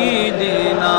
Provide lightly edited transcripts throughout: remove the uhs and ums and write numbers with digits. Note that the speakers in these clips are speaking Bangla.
सय्यिदिना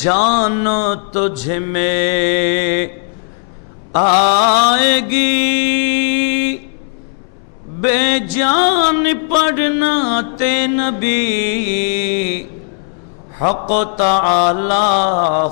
जानो तुझ में आएगी बेजान पढ़ना ते नबी हक़ ताला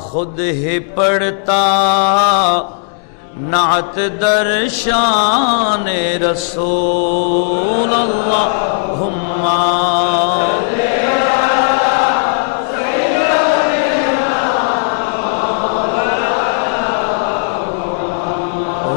खुद ही पढ़ता नात दर्शान रसूल अल्लाहुम्मा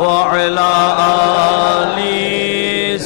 वअला आली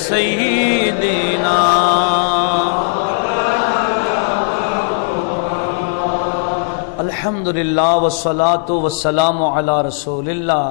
सय्यिदिना। अल्हम्दुलिल्लाह वस्सलातु वस्सलामु अला रसूलिल्लाह।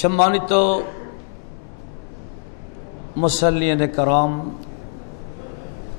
सम्मानित मुसल्लियाने कराम,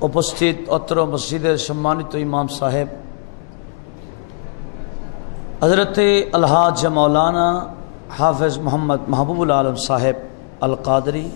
उपस्थित अत्र मस्जिदेर सम्मानित इमाम साहेब हज़रत अलहाज मौलाना हाफिज़ मोहम्मद महबूबुल आलम साहेब अल कादरी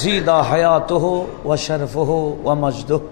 ज़ीदा हयातुहु व शरफ़ुहु व मजदुहु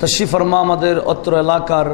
तशरीफ़ फरमा आमादेर अत्र एलाकार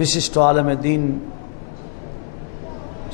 विशिष्ट आलेमे दीन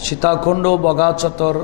सीताकुंड बगाचतर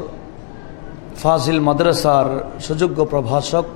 फाजिल मद्रसार सुयोग्य प्रभाषक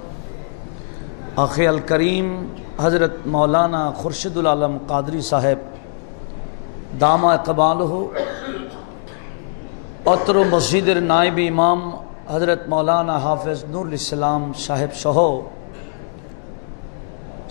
आखे अल करीम हज़रत मौलाना खुर्शिदुल आलम कादरी साहेब दामा इक़बालुहु, अत्र मस्जिदेर नायब इमाम हज़रत मौलाना हाफिज़ नूरुल इस्लाम साहेब सह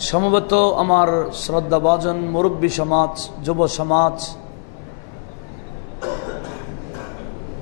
समबत आमार श्रद्धाभाजन मुरब्बी समाज युव समाज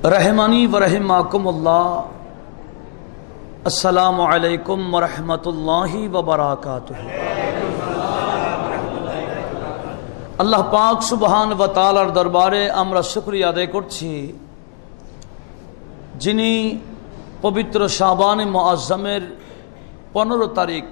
रहमानी व रहिमाकुमुल्लाह, अस्सलामु अलैकुम व रहमतुल्लाहि व बरकातुहू। আল্লাহ পাক সুবহান ওয়া তাআলার দরবারে আমরা শুকরিয়া আদায় করছি, যিনি পবিত্র শাবানে মুআজ্জমের 15 তারিখ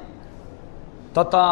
তথা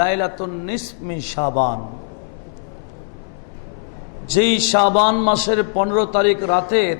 লাইলাতুন নিসফ মিন শাবান, যেই শাবান মাসের 15 তারিখ রাতের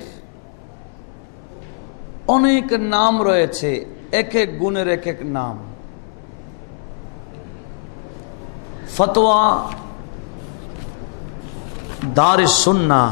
অনেক নাম রয়েছে, এক এক গুণের এক এক নাম। ফতোয়া দারিস সুন্নাহ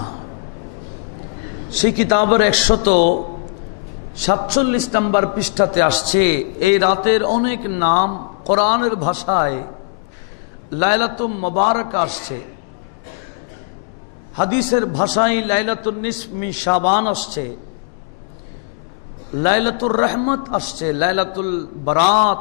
সেই কিতাবের 147 নম্বর পৃষ্ঠাতে আসছে এই রাতের অনেক নাম কোরআনের ভাষায় লাইলাতুল মুবারক আসছে, হাদিসের ভাষায় লাইলাতুন নিসফ মিন শাবান আসছে, লাইলাতুর রহমত আসছে, লাইলাতুল বারাত,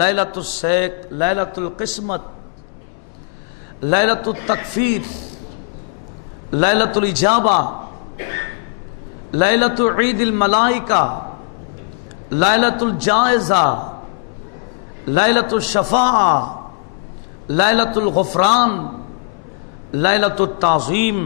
লাইলাতুল শেখ, লাইলাতুল কিসমত, লাইলাতুল তাকফির, লাইলাতুল ইজাবা, লাইলাতুল ঈদুল মালাইকা, লাইলাতুল জায়েজা, লাইলাতুল শাফাআ, লাইলাতুল গফরান, লাইলাতুল তাযীম,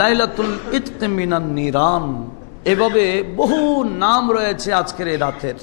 লাইলাতুল ইতক মিনান নিরান। এভাবে বহু নাম রয়েছে আজকের এই রাতের।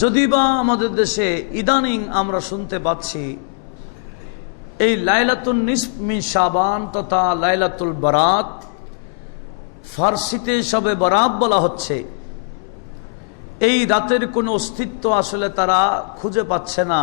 যদিবা আমাদের দেশে ইদানিং আমরা শুনতে পাচ্ছি এই লাইলাতুন নিসফ মিন শাবান তথা লাইলাতুল বারাত, ফার্সিতে শবে বরাত বলা হচ্ছে, এই রাতের কোনো অস্তিত্ব আসলে তারা খুঁজে পাচ্ছে না।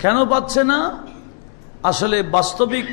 কেন পাচ্ছে না? আসলে বাস্তবিক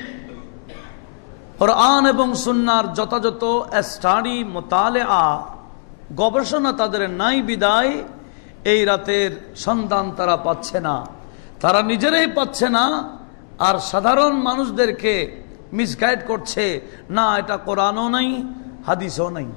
কোরআন এবং সুন্নাহর যথাযথ স্টাডি মোতালেআ গবেষণা তাদের নাই বিদায় এই রাতের সন্ধান তারা পাচ্ছে না, তারা নিজেরাই পাচ্ছে না, আর সাধারণ মানুষদেরকে মিসগাইড করছে। না, এটা কোরআনও নাই, হাদিসও নাই।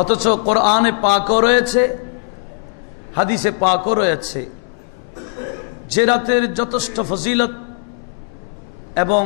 অথচ কোরআনে পাকও রয়েছে, হাদিসে পাকও রয়েছে। যে রাতের যথেষ্ট ফজিলত এবং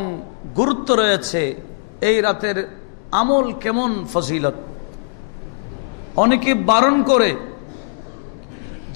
গুরুত্ব রয়েছে, এই রাতের আমল কেমন ফজিলত। অনেকে বারণ করে,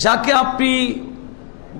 যাকে আপনি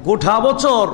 গোটা বছর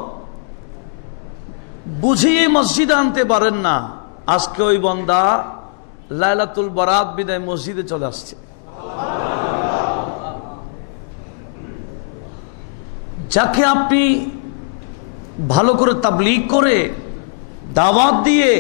বুঝিয়ে মসজিদে আনতে পারেন না, আজকে ওই বান্দা লাইলাতুল বারাত বিদায় মসজিদে চলে আসছে। যাকে আপনি ভালো করে তাবলীগ করে দাওয়াত দিয়ে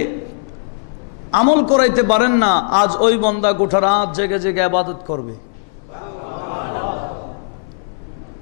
আমল করাইতে পারেন না, আজ ওই বান্দা গোটা রাত জেগে জেগে ইবাদত করবে।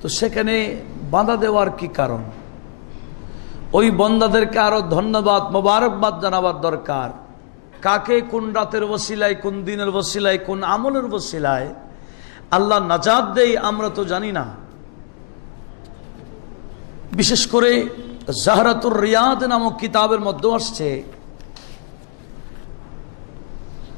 তো সেখানে বাধা দেওয়ার কি কারণ? ওই বান্দাদেরকে আরো ধন্যবাদ মোবারকবাদ জানাবার দরকার। কাকে কোন রাতের ওসিলায়, কোন দিনের ওসিলায়, কোন আমলের ওসিলায় আল্লাহ নাজাত দেয় আমরা তো জানি না। বিশেষ করে জাহরাতুর রিয়াদ নামক কিতাবের মধ্যে আসছে,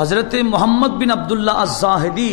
হযরতে মুহাম্মদ বিন আব্দুল্লাহ আজ-জাহিদি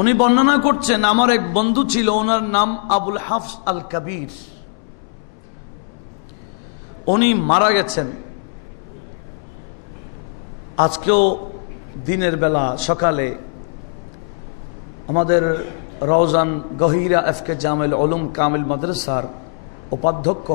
উনি বর্ণনা করছেন, আমার এক বন্ধু ছিল, ওনার নাম আবুল হাফস আল কবির। উনি মারা গেছেন। আজকেও দিনের বেলা সকালে আমাদের রওজান গহিরা এফকে জামিল উলুম কামিল মাদ্রাসার উপাধ্যক্ষ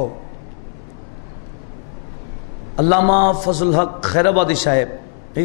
আল্লামা ফজল হক খেরাবাদী সাহেব,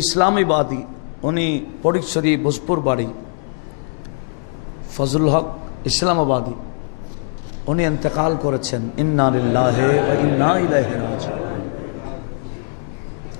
ইসলামীবাদী, উনি পরিচরি ভোজপুর বাড়ি, ফজল হক ইসলামাবাদী, উনি ইন্তেকাল করেছেন। ইন্না লিল্লাহি ওয়া ইন্না ইলাইহি রাজিউন।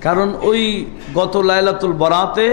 কারণ ওই গত লাইলাতুল বারাতে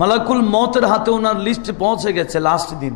মালাকুল মওতের হাতে ওনার লিস্টে পৌঁছে গেছে লাস্ট দিন।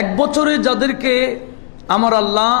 এক বছরে যাদেরকে আমার আল্লাহ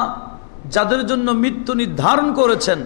যাদের জন্য মৃত্যু নির্ধারণ করেছেন,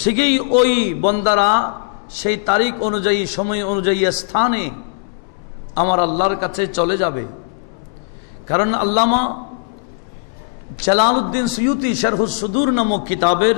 ঠিকই ওই বন্দারা সেই তারিখ অনুযায়ী, সময় অনুযায়ী, স্থানে আমার আল্লাহর কাছে চলে যাবে। কারণ আল্লামা জালালউদ্দিন সুয়ুতি শারহুস সুদূর নামক কিতাবের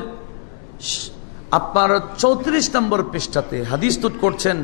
আপনার 34 নম্বর পৃষ্ঠাতে হাদিস তুট করছেন,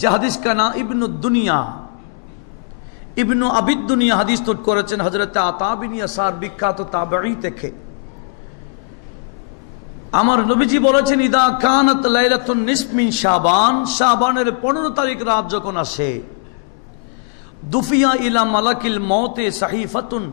যে হাদিস কানা ইবনু দুনিয়া, ইবনু আবিদ দুনিয়া হাদিস তুট করেছেন হযরত আতা বিন ইয়াসার, বিখ্যাত তাবেঈ থেকে। আমার নবীজি বলেছেন, ইদা কানাত লাইলাতুন নিসফ মিন শাবান, শাবানের 15 তারিখ রাত যখন আসে, দুফিয়া ইলা মালাকিল মওতে সাহিফাতুন,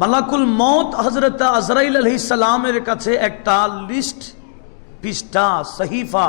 মালাকুল মওত হযরত আজরাইল আলাইহিস সালামের কাছে একটা লিস্ট, পৃষ্ঠা, সহিফা,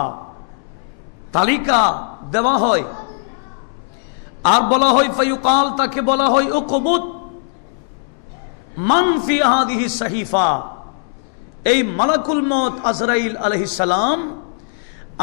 তালিকা দেওয়া হয়। আর বলা হয় ফায়ুকাল, তাকে বলা হয় উকবুত মান ফি হাদিহি সহিফা। এই মালাকুল মওত আজরাইল আলাইহিস সালাম,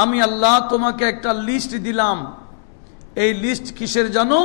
আমি আল্লাহ তোমাকে একটা লিস্ট দিলাম। এই লিস্ট কিসের জানো?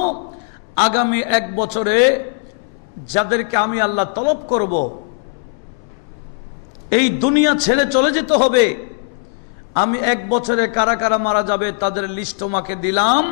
আগামী 1 বছরে যাদেরকে আমি আল্লাহ তলব করব, এই দুনিয়া ছেড়ে চলে যেতে হবে, আমি 1 বছরে কারা কারা মারা যাবে তাদের লিস্ট তোমাকে দিলাম।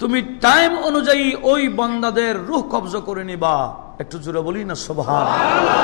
তুমি টাইম অনুযায়ী ওই বান্দাদের রূহ কবজ করে নিবা। একটু জোরে বলি না সুবহানাল্লাহ।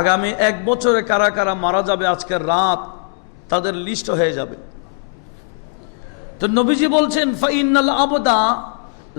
আগামী 1 বছরে কারা কারা মারা যাবে আজকের রাত, তাদের লিস্ট হয়ে যাবে। তো নবীজি বলছেন, ফাইনাল আবদা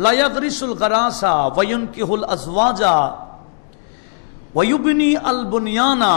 লা ইয়াগরিসুল গারাসা ওয়া ইউনকিহুল আজওয়াজা ওয়া ইউবনি আল বুনিয়ানা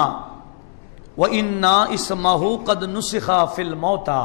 ওয়া ইন্না ইসমাহু কদ নুসিখা ফিল মাউতা।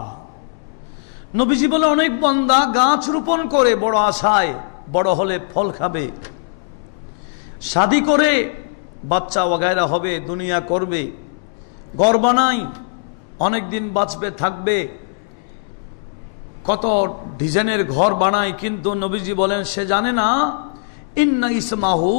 নবীজি বলে, অনেক বান্দা গাছ রোপণ করে বড় আশায়, বড় হলে ফল খাবে, শাদী করে বাচ্চা ওগায়রা হবে, দুনিয়া করবে, ঘর বানাই, অনেকদিন বাঁচবে, থাকবে, কত ডিজাইনের ঘর বানায়। কিন্তু নবীজি বলেন, সে জানে না ইন্না ইসমাহু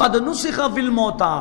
কদ নুসিখা ফিল মাউতা,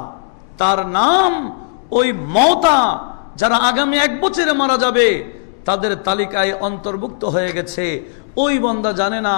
তার নাম ওই মাউতা, যারা আগামী 1 বছরে মারা যাবে তাদের তালিকায় অন্তর্ভুক্ত হয়ে গেছে। ওই বান্দা জানে না,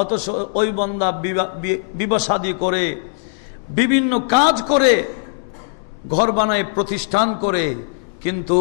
অথচ ওই বান্দা বিবাহ শাদী করে, বিভিন্ন কাজ করে, ঘর বানায়, প্রতিষ্ঠান করে, কিন্তু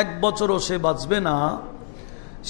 1 বছরও সে বাঁচবে না।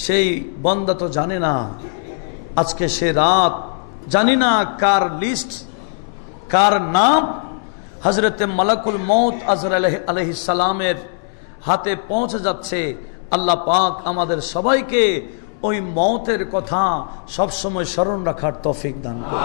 সেই বান্দা তো জানে না আজকে সে রাত, জানি না কার লিস্ট, কার নাম হযরতে মালাকুল মওত আজরাইল আলাইহিস সালামের হাতে পৌঁছে যাচ্ছে। আল্লাহ পাক আমাদের সবাইকে ওই মওতের কথা সবসময় স্মরণ রাখার তৌফিক দান করুন।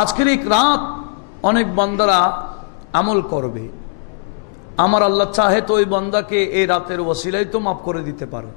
আজকের এই রাত অনেক বান্দারা আমল করবে, আমার আল্লাহ চাহে তো ওই বান্দাকে এই রাতের ওসিলায় তো মাফ করে দিতে পারে।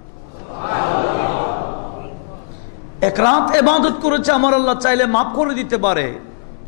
1 রাত ইবাদত করেছে, আমার আল্লাহ চাইলে মাফ করে দিতে পারে।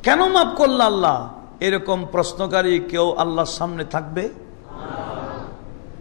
কেন মাফ করল আল্লাহ? এরকম প্রশ্নকারী কেউ আল্লাহর সামনে থাকবে?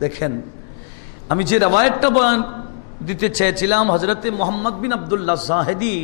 দেখেন, আমি যে রওয়ায়াতটা বয়ান দিতে চেয়েছিলাম, হযরতে মুহাম্মদ বিন আব্দুল্লাহ জাহিদি,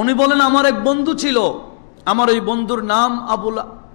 উনি বলেন, আমার এক বন্ধু ছিল, আমার ওই বন্ধুর নাম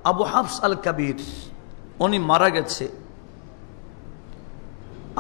আবু হাফস আল কাবির, উনি মারা গেছে।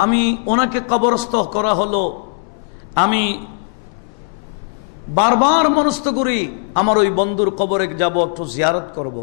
আমি ওনাকে কবরস্থ করা হলো, আমি বারবার মনস্থ করি আমার ওই বন্ধুর কবরে যাব, একটু জিয়ারত করব।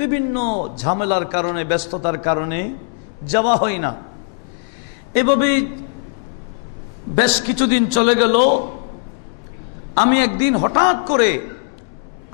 বিভিন্ন ঝামেলার কারণে, ব্যস্ততার কারণে যাওয়া হয় না। এভাবেই বেশ কিছুদিন চলে গেল। আমি একদিন হঠাৎ করে,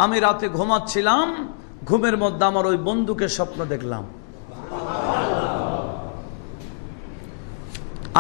আমি রাতে ঘুমাচ্ছিলাম, ঘুমের মধ্যে আমার ওই বন্ধুকে স্বপ্ন দেখলাম।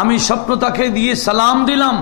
আমি স্বপ্ন তাকে দিয়ে সালাম দিলাম,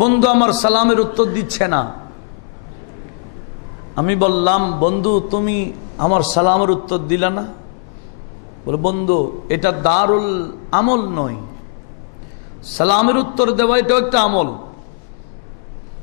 বন্ধু আমার সালামের উত্তর দিচ্ছে না। আমি বললাম, বন্ধু তুমি আমার সালামের উত্তর দিলা না? বলে, বন্ধু এটা দারুল আমল নয়, সালামের উত্তর দেওয়া এটাও একটা আমল,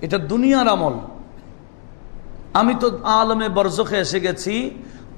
এটা দুনিয়ার আমল। আমি তো আলমে বরজখে এসে গেছি,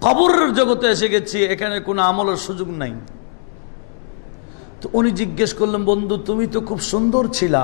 কবরের জগতে এসে গেছি, এখানে কোনো আমলের সুযোগ নাই। তো উনি জিজ্ঞেস করলেন, বন্ধু তুমি তো খুব সুন্দর ছিলা,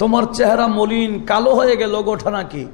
তোমার চেহারা মলিন কালো হয়ে গেল, ঘটনা কি?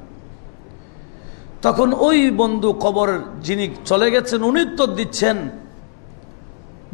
তখন ওই বন্ধু, কবর যিনি চলে গেছেন, উনি উত্তর দিচ্ছেন,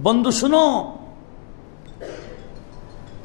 বন্ধু শুনো,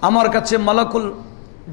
আমার কাছে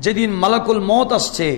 যেদিন মালাকুল মওত আসছে,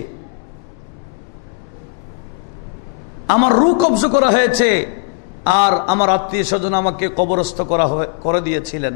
আমার রূহ কবজ করা হয়েছে, আর আমার আত্মীয় স্বজন আমাকে কবরস্থ করে দিয়েছিলেন।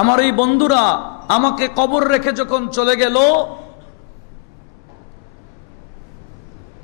আমার এই বন্ধুরা আমাকে কবর রেখে যখন চলে গেল,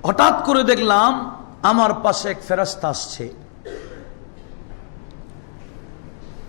হঠাৎ করে দেখলাম আমার পাশে এক ফেরেশতা আসছে।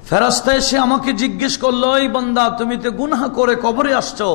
ফেরেশতা এসে আমাকে জিজ্ঞেস করলো, এই বান্দা তুমি তো গুনাহ করে কবরে আসছো,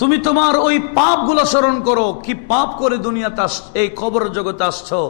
তুমি তোমার ওই পাপগুলো স্মরণ করো, কি পাপ করে দুনিয়াতে এই কবর জগতে আসছো।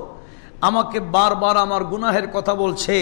আমাকে বারবার আমার গুনাহের কথা বলছে।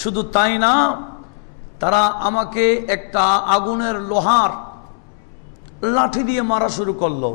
শুধু তাই না, তারা আমাকে একটা আগুনের লোহার লাঠি দিয়ে মারা শুরু করলো,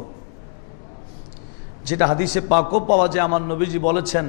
যেটা হাদিসে পাকও পাওয়া যায়। আমার নবীজি বলেছেন,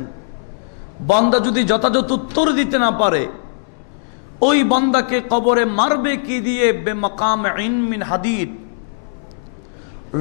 বান্দা যদি যথাযথ উত্তর দিতে না পারে, ওই বান্দাকে কবরে মারবে কি দিয়ে? বেমাকাম ইন মিন হাদিদ,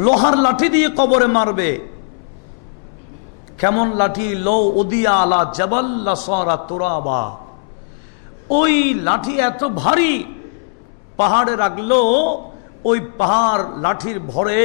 লোহার লাঠি দিয়ে কবরে মারবে। কেমন লাঠি? লো উদিয়া আলা জাবাল লাসারা তুরাবা, ওই লাঠি এত ভারী, পাহাড়ে রাখলো ওই পাহাড় লাঠির ভরে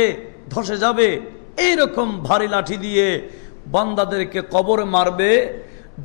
ধসে যাবে। এইরকম ভারী লাঠি দিয়ে বান্দাদেরকে কবরে মারবে,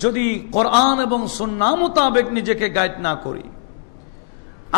যদি কোরআন এবং সুন্নাহ মোতাবেক নিজেকে গাইড না করি,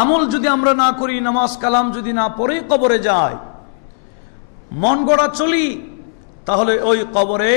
আমল যদি আমরা না করি, নামাজ কালাম যদি না পড়ে কবরে যায়, মন গড়া চলি, তাহলে ওই কবরে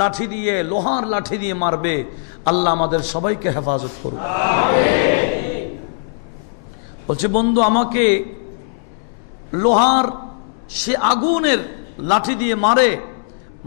লাঠি দিয়ে, লোহার লাঠি দিয়ে মারবে। আল্লাহ আমাদের সবাইকে হেফাজত করুন। বলছে, বন্ধু আমাকে লোহার সে আগুনের লাঠি দিয়ে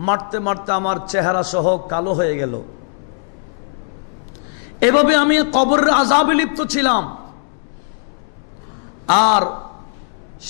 মারতে মারতে আমার চেহারা সহ কালো হয়ে গেল। এভাবে আমি কবরের আযাবে লিপ্ত ছিলাম। আর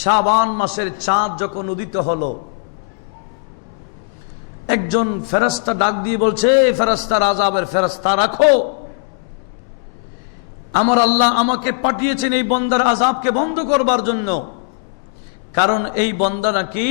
শাবান মাসের চাঁদ যখন উদিত হলো, একজন ফেরেশতা ডাক দিয়ে বলছে, ফেরেশতার আযাবের ফেরেশতা রাখো, আমার আল্লাহ আমাকে পাঠিয়েছেন এই বান্দার আযাবকে বন্ধ করবার জন্য। কারণ এই বান্দা নাকি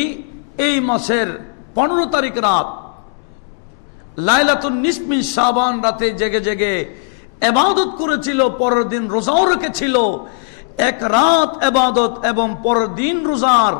এই মাসের 15 তারিখ রাত, লাইলাতুন নিসফ মিন শাবান রাতে জেগে জেগে ইবাদত করেছিল, পরের দিন রোজাও রেখেছিল। এক রাত ইবাদত এবং পরের দিন রোজার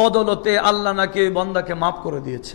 বদলতে আল্লাহ নাকি এই বান্দাকে মাফ করে দিয়েছে।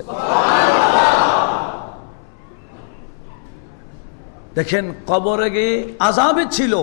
দেখেন, কবরে গিয়ে আযাবে ছিল,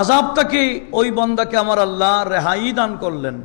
আযাবটাকে ওই বান্দাকে আমার আল্লাহ রেহাই দান করলেন,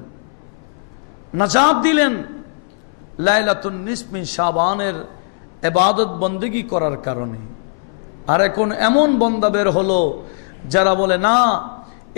নাজাত দিলেন লাইলাতুন নিসফ মিন শাবানের ইবাদত বন্দেগী করার কারণে। আর এখন এমন বান্দা বের হলো যারা বলে, না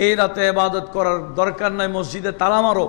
এই রাতে ইবাদত করার দরকার নাই, মসজিদে তালা মারো,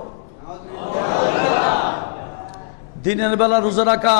দিনের বেলা রোজা রাখা।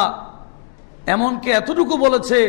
এমনকি এতটুকু বলেছে,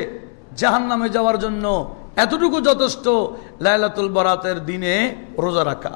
জাহান্নামে যাওয়ার জন্য এতটুকু যথেষ্ট, লাইলাতুল বারাতের দিনে রোজা রাখা।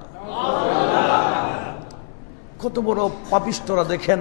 কত বড় পাপিষ্ঠরা দেখেন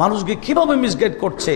মানুষকে কিভাবে মিসগাইড করছে।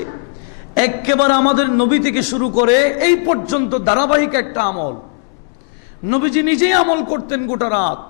একেবারে আমাদের নবী থেকে শুরু করে এই পর্যন্ত ধারাবাহিক একটা আমল। নবীজি নিজেই আমল করতেন গোটা রাত,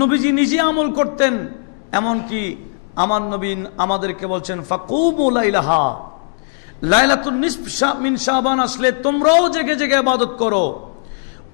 নবীজি নিজে আমল করতেন। এমনকি আমার নবী আমাদেরকে বলছেন ফাকুমু লাইলাহা, লাইলাতুন নিসফ মিন শাবান আসলে তোমরাও জেগে জেগে ইবাদত করো।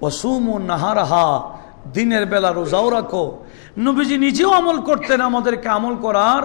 ওয়াসুমু নাহারাহা, দিনের বেলা রোজাও রাখো। নবীজি নিজেও আমল করতেন, আমাদেরকে আমল করার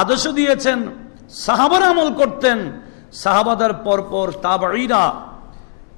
আদেশ দিয়েছেন। সাহাবারা আমল করতেন, সাহাবাদের পরপর তাবেঈরা,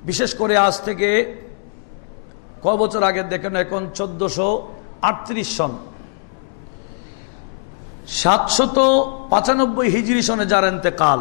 বিশেষ করে আজ থেকে কয় বছর আগে দেখেন, এখন 1438 সন, 795 হিজরি সনে যার ইন্তেকাল,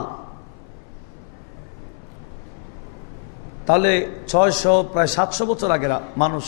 তাহলে 600 প্রায় 700 বছর আগের মানুষ,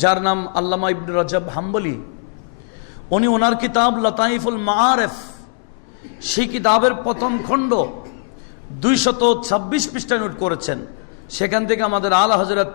যার নাম আল্লামা ইবনে রজব হাম্বলি। উনি ওনার কিতাব লতাইফুল মাআরিফ, সেই কিতাবের প্রথম খণ্ড 226 পৃষ্ঠায় নোট করেছেন। সেখান থেকে আমাদের আলা হযরত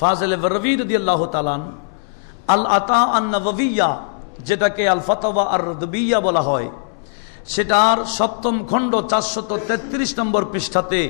ফাজিল বরভী রাদিয়াল্লাহু তাআলা আল আতা আন নববিয়্যা, যেটাকে আল ফাতাওয়া আর রদবিয়্যা বলা হয়, সেটার সপ্তম খণ্ড 433 নম্বর পৃষ্ঠাতে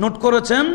নোট করেছেন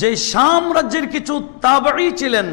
যে শাম রাজ্যের কিছু তাবেঈ ছিলেন,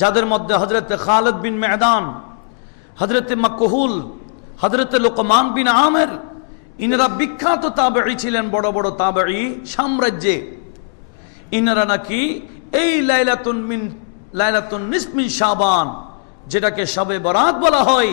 যাদের মধ্যে হযরত খালিদ বিন মেহদান, হযরত মাকহুল, হযরত লুকমান বিন আমের, ইনারা বিখ্যাত তাবেঈ ছিলেন, বড় বড় তাবেঈ সাম্রাজ্যে। ইনারা নাকি এই লাইলাতুন নিসফ মিন শাবান, যেটাকে শবে বরাত বলা হয়,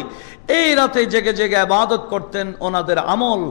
এই রাতে জেগে জেগে ইবাদত করতেন। ওনাদের আমল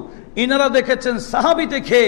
ইনারা দেখেছেন সাহাবী দেখে,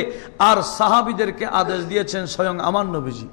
আর সাহাবীদেরকে আদেশ দিয়েছেন স্বয়ং আমার নবীজি।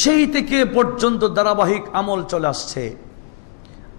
সেই থেকে পর্যন্ত ধারাবাহিক আমল চলে আসছে।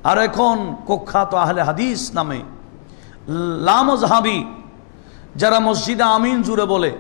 আর এখন কুখ্যাত আহলে হাদিস নামে লামজহাবি, যারা মসজিদে আমিন জুড়ে বলে,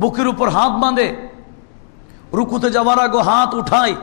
বুকের উপর হাত বাঁধে, রুকুতে যাওয়ার আগে হাত উঠায়,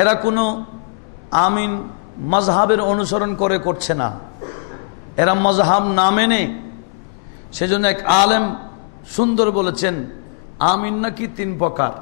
এরা কোনো আমিন মাজহাবের অনুসরণ করে করছে না, এরা মাজহাব না মেনে। সেজন্য এক আলেম সুন্দর বলেছেন, আমিন নাকি 3 প্রকার,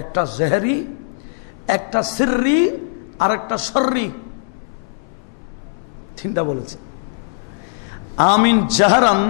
একটা জেহরি, একটা সিররি, আর একটা সররি। 3টা বলেছে। আমিন জাহরান,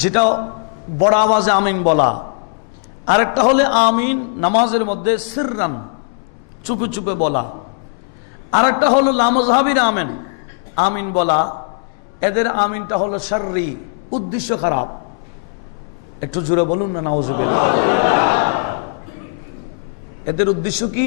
যেটা বড় আওয়াজে আমিন বলা, আরেকটা হলে আমিন নামাজের মধ্যে সিররান, চুপে চুপে বলা, আরেকটা হলো লামজহাবির আমিন আমিন বলা। এদের আমিনটা হলো সররি, উদ্দেশ্য খারাপ। একটু জোরে বলুন না নাউজুবিল্লাহ। এদের উদ্দেশ্য কি?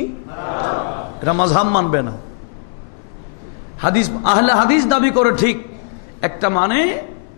এরা মাযহাব মানবে না। হাদিস, আহলে হাদিস দাবি করে ঠিক, একটা মানে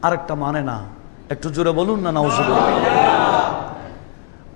আরেকটা মানে না। একটু জোরে বলুন না নাউজুবিল্লাহ।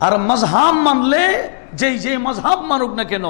আর মাযহাব মানলে যে মাযহাব মানুক না কেন,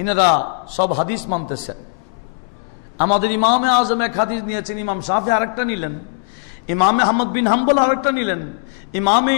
ইনারা সব হাদিস মানতেছেন। আমাদের ইমামে আজম এক হাদিস নিয়েছেন, ইমাম শাফি আরেকটা নিলেন, ইমামে আহমদ বিন হাম্বল আরেকটা নিলেন, ইমামে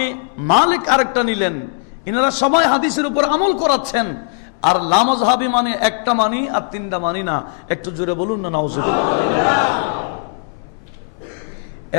মালিক আরেকটা নিলেন। ইনারা সবাই হাদিসের উপর আমল করাচ্ছেন। আর লামজহাবি মানে একটা মানি আর 3টা মানি না। একটু জোরে বলুন না নাউজুবিল্লাহ।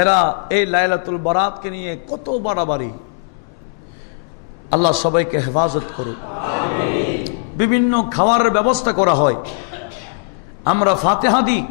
এরা এই লাইলাতুল বারাতকে নিয়ে কত বাড়াবাড়ি। আল্লাহ সবাইকে হেফাজত করুক। বিভিন্ন খাবারের ব্যবস্থা করা হয়, আমরা ফাতিহা দিই,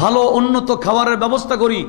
ভালো উন্নত খাবারের ব্যবস্থা করি।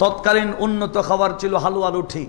তৎকালীন উন্নত খাবার ছিল হালুয়া রুটি,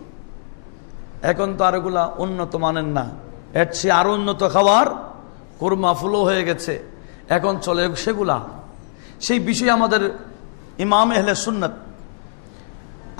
এখন তো আর এগুলা উন্নত মানেন না। এর চেয়ে আরো উন্নত খাবার কুরমা ফুলো হয়ে গেছে, এখন চলে সেগুলা। সেই বিষয়ে আমাদের ইমাম আহলে সুন্নাত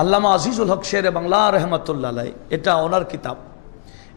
আল্লামা আজিজুল হক শেরে বাংলা রহমতুল্লাহ আলাইহি, এটা ওনার কিতাব।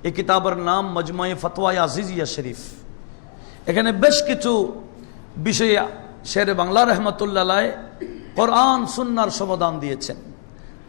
এই কিতাবের নাম মজমুয়ে ফতওয়ায়ে আজিজিয়া শরীফ। এখানে বেশ কিছু বিষয়ে শেরে বাংলা রহমতুল্লাহ আলাইহি কোরআন সুন্নাহর সমাধান দিয়েছেন।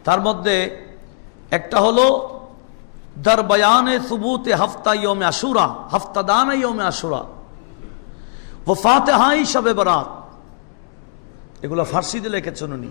তার মধ্যে একটা হলো দার বয়ানে সুবুতে হাফতা ইয়মে আশুরা, হাফতা দানা ইয়মে আশুরা, ও ফাতিহাই শবে বরাত। এগুলো ফার্সিতে লিখেছেন উনি।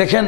দেখেন,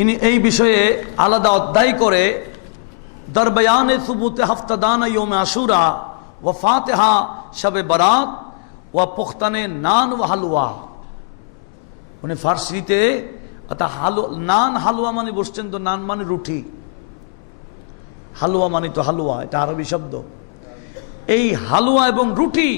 ইনি এই বিষয়ে আলাদা অধ্যায় করে দার বয়ানে সুবুতে হাফতা দানা ইয়মে আশুরা ও ফাতিহা শবে বরাত ও পুখতানে নান ও হালুয়া। উনি ফার্সিতে নান হালুয়া মানে বসছেন তো, নান মানে রুটি, হালুয়া মানে তো হালুয়া, এটা আরবি শব্দ। এই হালুয়া এবং রুটি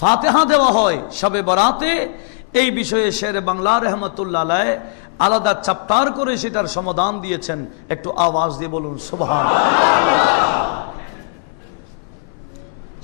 ফাতিহা দেওয়া হয় শবে বরাতে। এই বিষয়ে শেরে বাংলা রহমতুল্লাহ আলাইহি আলাদা চ্যাপ্টার করে সেটার সমাধান দিয়েছেন। একটু আওয়াজ দিয়ে বলুন সুবহানাল্লাহ।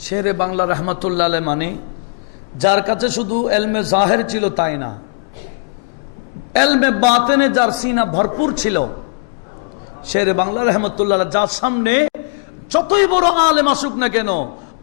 শেরে বাংলা রহমতুল্লাহ আলাইহি মানে যার কাছে শুধু এলমে জাহের ছিল তাই না, এলমে বাতেনে যার সিনা ভরপুর ছিল। শেরে বাংলা রহমতুল্লাহ যার সামনে যতই বড় আলেম আসুক না কেন,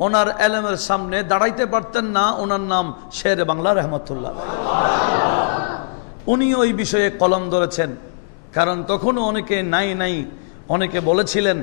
ওনার এলেমের সামনে দাঁড়াইতে পারতেন না। ওনার নাম শেরে বাংলা রহমতুল্লাহ। উনি ওই বিষয়ে কলম ধরেছেন, কারণ তখনও অনেকে নাই অনেকে বলেছিলেন,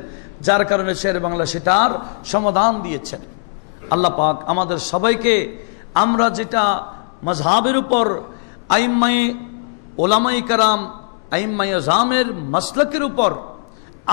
যার কারণে শেরে বাংলা সেটার সমাধান দিয়েছেন। আল্লাহ পাক আমাদের সবাইকে, আমরা যেটা মাযহাবের উপর আইম্মায়ে ওলামায়ে কেরাম, আইম্মায়ে আযমের মাসলাকের উপর,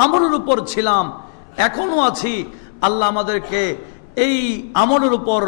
আমলের উপর ছিলাম, এখনো আছি, আল্লাহ আমাদেরকে এই আমলের উপর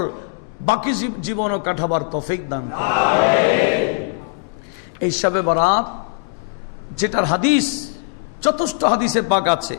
বাকি জীবনও কাটাবার তৌফিক দান করুন। এই শবে বরাত যেটার হাদিস, যথেষ্ট হাদিসে পাক আছে,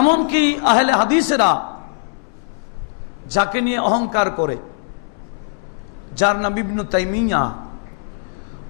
এমনকি আহলে হাদিসেরা যাকে নিয়ে অহংকার করে, যার নাম ইবনে তাইমিয়া,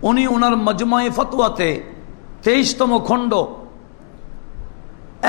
উনি ওনার মাজমুয়ে ফতোয়াতে 23তম খণ্ড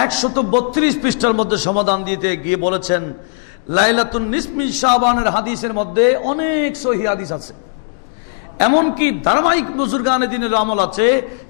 132 পৃষ্ঠার মধ্যে সমাধান দিতে গিয়ে বলেছেন, লাইলাতুন নিসফ মিন শাবানের হাদিসের মধ্যে অনেক সহিহ হাদিস আছে, এমনকি ধারাবাহিক বুজুর্গানে দিনের আমল আছে,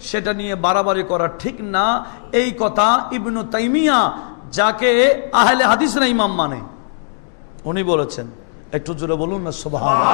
সেটা নিয়ে বাড়াবাড়ি করা ঠিক না। এই কথা ইবনে তাইমিয়া, যাকে আহলে হাদিসরা ইমাম মানে, উনি বলেছেন। একটু জোরে বলুন না সুবহানাল্লাহ।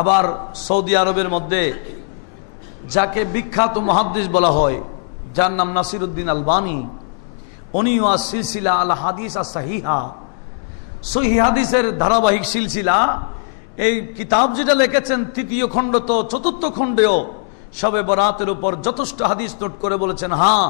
আবার সৌদি আরবের মধ্যে যাকে বিখ্যাত মুহাদ্দিস বলা হয়, যার নাম নাসিরউদ্দিন আলবানী, উনিও সিলসিলা আল হাদিস আস-সাহিহা, সহিহ হাদিসের ধারাবাহিক সিলসিলা, এই কিতাব যেটা লিখেছেন 3য় খণ্ড তো 4র্থ খণ্ডেও শবে বরাতের উপর যথেষ্ট হাদিস নোট করে বলেছেন, হ্যাঁ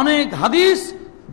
অনেক হাদিস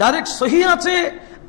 ডাইরেক্ট সহিহ আছে,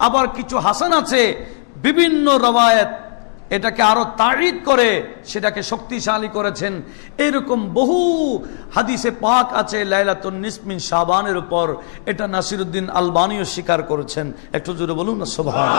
আবার কিছু হাসান আছে, বিভিন্ন রওয়ায়াত এটাকে আরো তারিদ করে সেটাকে শক্তিশালী করেছেন। এরকম বহু হাদিসে পাক আছে লাইলাতুন নিসফ মিন শাবানের উপর। এটা নাসিরউদ্দিন আলবানীও স্বীকার করেছেন। একটু জোরে বলুন না সুবহানাল্লাহ।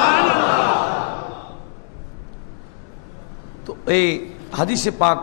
তো এই হাদিসে পাক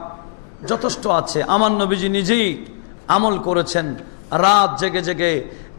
যথেষ্ট আছে। আমার নবীজি নিজেই আমল করেছেন রাত জেগে জেগে,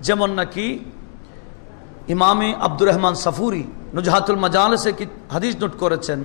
যেমন নাকি ইমামে আব্দুর রহমান সাফুরি নুজহাতুল মাজালিসে কি হাদিস নোট করেছেন।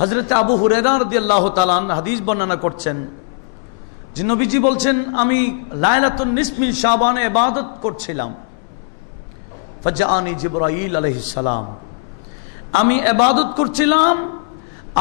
হযরত আবু হুরায়রা রাদিয়াল্লাহু তাআলা হাদিস বর্ণনা করছেন যে নবীজি বলছেন, আমি লাইলাতুন নিসফ মিন শাবানে ইবাদত করছিলাম, ফাজাআনি জিবরাইল আলাইহিস সালাম, আমি ইবাদত করছিলাম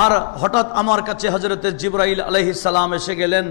আর হঠাৎ আমার কাছে হযরতে জিবরাইল আলাইহিস সালাম এসে গেলেন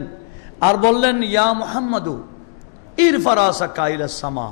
আর বললেন, ইয়া মুহাম্মাদু ইরফা রাসাকা ইলাস সামা।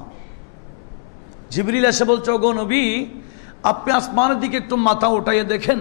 জিবরিল এসে বলছে, ওগো নবী, আপনি আসমানের দিকে একটু মাথা উঠাইয়ে দেখেন।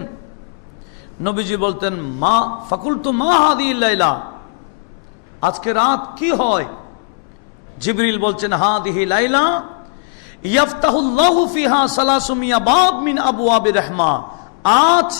নবীজি বলতেন, মা ফাকুলতু মা হাদিহিল লাইলা, আজকে রাত কি হয়? জিবরিল বলছেন, হাদিহি লাইলা ইয়াফতাহুল্লাহু ফিহা সালাসুমিয়া বাব মিন আবওয়াবির রাহমা, আজ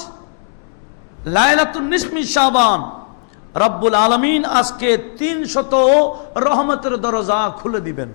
লাইলাতুন নিসফ মিন শাবান, রব্বুল আলামিন আজকে 300 রহমতের দরজা খুলে দিবেন।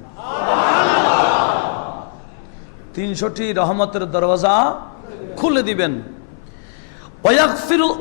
300টি রহমতের দরজা খুলে দিবেন।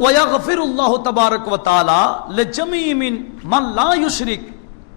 ওয়াগফিরুল্লাহু তাবারাক ওয়া তাআলা লিজামিই মিন মান লা ইউশরিক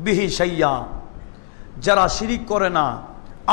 বিহি শাইয়্যা, যারা শিরিক করে না,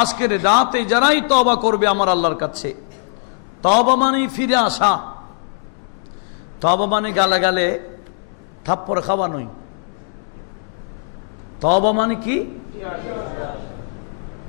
আজকের রাতে যারাই তওবা করবে আমার আল্লাহর কাছে। তওবা মানে ফিরে আসা, তওবা মানে গালাগালে থাপ্পড় খাওয়া নয়। তওবা মানে কি?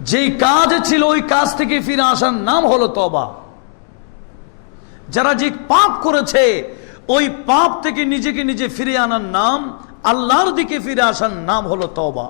যেই কাজ ছিল ওই কাজ থেকে ফিরে আসার নাম হলো তওবা। যারা যে পাপ করেছে ওই পাপ থেকে নিজেকে নিজে ফিরে আনার নাম, আল্লাহর দিকে ফিরে আসার নাম হলো তওবা।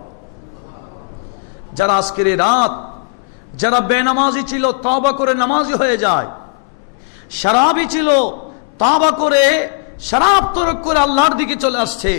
যারা আজকের রাত, যারা বেনামাজি ছিল তওবা করে নামাজি হয়ে যায়, শরাবি ছিল তওবা করে শরাব তরক করে আল্লাহর দিকে চলে আসছে,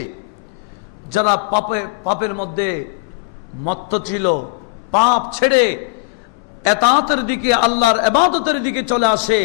যারা পাপের মধ্যে মত্ত ছিল পাপ ছেড়ে এতাতের দিকে, আল্লাহর ইবাদতের দিকে চলে আসে,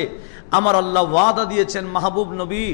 আমার আল্লাহ ওয়াদা দিয়েছেন, মাহবুব নবী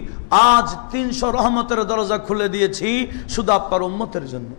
আজ 300 রহমতের দরজা খুলে দিয়েছি শুধু আপনার উম্মতের জন্য।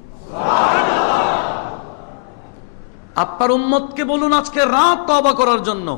আপনার উম্মতকে বলুন আজকে রাত তওবা করার জন্য,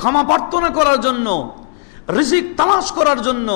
ক্ষমা প্রার্থনা করার জন্য, রিজিক তালাশ করার জন্য,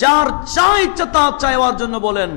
যার যা ইচ্ছা তা চাইবার জন্য বলেন।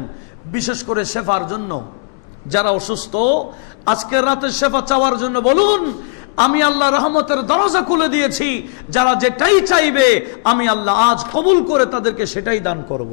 বিশেষ করে শেফার জন্য। যারা অসুস্থ আজকের রাতে শেফা চাওয়ার জন্য বলুন, আমি আল্লাহ রহমতের দরজা খুলে দিয়েছি, যারা যেটাই চাইবে আমি আল্লাহ আজ কবুল করে তাদেরকে সেটাই দান করব।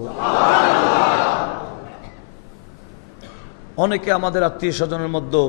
অনেকে আমাদের আত্মীয় স্বজনের মধ্যে,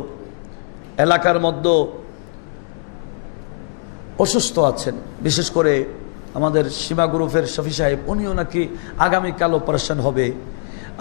এলাকার মধ্যে অসুস্থ আছেন। বিশেষ করে আমাদের সীমা গ্রুপের শফি সাহেব, উনিও নাকি আগামীকাল অপারেশন হবে।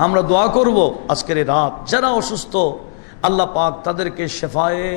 আমরা দোয়া করব আজকের এই রাত যারা অসুস্থ আল্লাহ পাক তাদেরকে শেফায়ে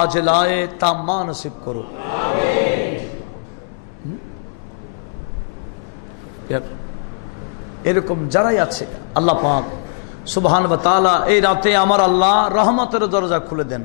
আজলায়ে তাম্মা নসিব করুন। এরকম যারাই আছে আল্লাহ পাক সুবহান ওয়া তাআলা এই রাতে আমার আল্লাহ রহমতের দরজা খুলে দেন।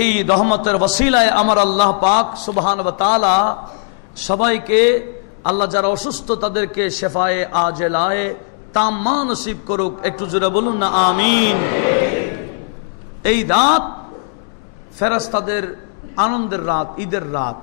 এই রহমতের ওসিলায় আমার আল্লাহ পাক সুবহান ওয়া তাআলা সবাইকে, আল্লাহ যারা অসুস্থ তাদেরকে শেফায়ে আজলায়ে তাম্মা নসিব করুক। একটু জোরে বলুন না আমিন। এই রাত ফেরেশতাদের আনন্দের রাত, ঈদের রাত।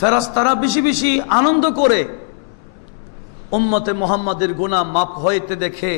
ফেরেশতারা বেশি বেশি আনন্দ করে উম্মতে মুহাম্মাদের গুনাহ মাফ হইতে দেখে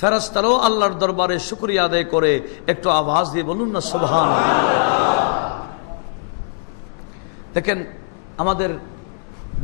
ফেরেশতারাও আল্লাহর দরবারে শুকরিয়া আদায় করে। একটু আওয়াজ দিয়ে বলুন না সুবহানাল্লাহ। দেখেন আমাদের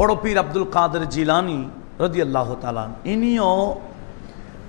বড় পীর আব্দুল কাদের জিলানী রাদিয়াল্লাহু তাআলা, ইনিও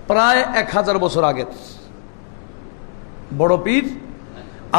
প্রায় 1000 বছর আগে, বড় পীর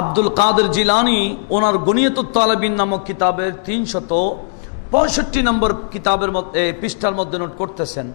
আব্দুল কাদের জিলানী ওনার গুনিয়াতুত তালিবিন নামক কিতাবের 365 নম্বর কিতাবের মধ্যে পৃষ্ঠার মধ্যে নোট করতেছেন,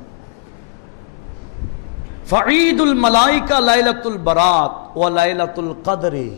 ফাঈদুল মালাইকা লাইলাতুল বারাত ওয়া লাইলাতুল কদরি।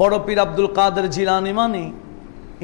বড় পীর আব্দুল কাদের জিলানী মানে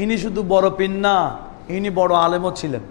ইনি শুধু বড় পীর না, ইনি বড় আলেমও ছিলেন।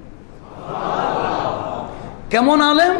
কেমন আলেম?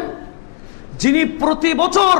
যিনি প্রতি বছর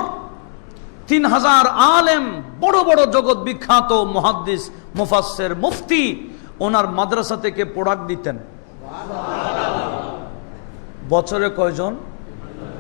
3000 আলেম, বড় বড় জগৎ বিখ্যাত মুহাদ্দিস, মুফাসসির, মুফতি ওনার মাদ্রাসা থেকে প্রোডাক্ট দিতেন। বছরে কয়জন?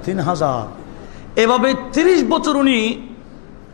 3000। এভাবে 30 বছর উনি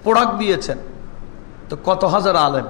প্রোডাক্ট দিয়েছেন। তো কত হাজার আলেম?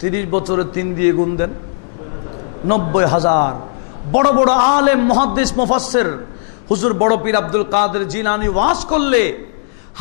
30 বছরে 3 দিয়ে গুণ দেন, 90,000 বড় বড় আলেম, মুহাদ্দিস, মুফাসসির। হুজুর বড় পীর আব্দুল কাদের জিলানী ওয়াজ করলে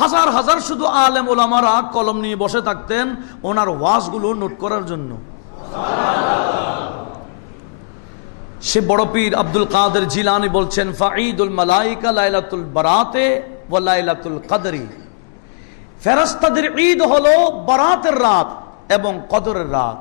হাজার হাজার শুধু আলেম ওলামারা কলম নিয়ে বসে থাকতেন ওনার ওয়াজগুলো নোট করার জন্য। সে বড় পীর আব্দুল কাদের জিলানী বলছেন, ফাঈদুল মালাইকা লাইলাতুল বারাতে ওয়া লাইলাতুল কদরি। ফেরেশতাদের ঈদ হলো বারাতের রাত এবং কদরের রাত।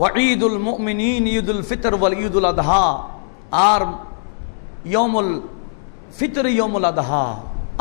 ওয়া ঈদুল মুমিনিন ঈদুল ফিতর ওয়াল ঈদুল আযহা। আর ইয়াউমুল ফিতর ইয়াউমুল আযহা।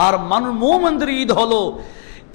আর মুমিনদের ঈদ হলো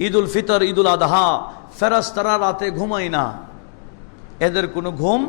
ঈদুল ফিতর, ঈদুল আযহা। ফেরেশতারা রাতে ঘুমায় না, এদের কোনো ঘুম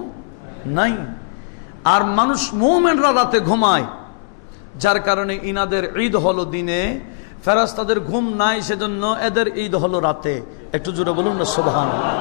নাই। আর মানুষ মুমিনরা রাতে ঘুমায়, যার কারণে ইনাদের ঈদ হলো দিনে, ফেরেশতাদের ঘুম নাই, সেজন্য এদের ঈদ হলো রাতে। একটু জোরে বলুন না সুবহানাল্লাহ।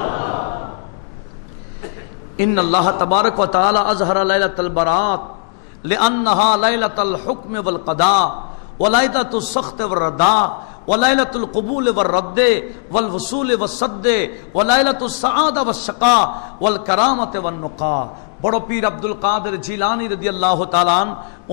ইন্নাল্লাহ তাবারাক ওয়া তাআলা আযহারা লাইলাতুল বারাত লিআন্নাহা লাইলাতুল হুকম ওয়াল কাদা ওয়া লাইলাতুস সাখত ওয়ার রাদা ওয়া লাইলাতুল কবুল ওয়ার রাদ ওয়াল ওসুল ওয়াস সাদ ওয়া লাইলাতুস সাআদা ওয়াস শাকা ওয়াল কারামাত ওয়ান নুকা। বড় পীর আব্দুল কাদের জিলানী রাদিয়াল্লাহু তাআলা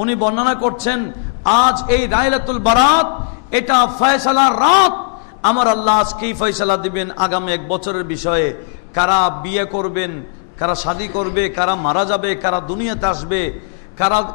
উনি বর্ণনা করছেন, আজ এই লাইলাতুল বারাত, এটা ফয়সালার রাত। আমার আল্লাহ আজকেই ফয়সালা দিবেন আগামী 1 বছরের বিষয়ে। কারা বিয়ে করবেন, কারা শাদী করবে, কারা মারা যাবে, কারা দুনিয়াতে আসবে,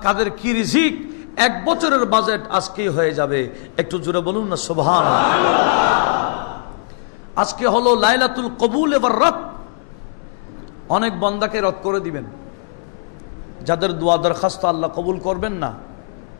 কাদের কি রিজিক, 1 বছরের বাজেট আজকেই হয়ে যাবে। একটু জোরে বলুন না সুবহানাল্লাহ। আজকে হলো লাইলাতুল কবুল ওয়ার রাদ। অনেক বান্দাকে রদ করে দিবেন, যাদের দোয়া দরখাস্ত আল্লাহ কবুল করবেন না।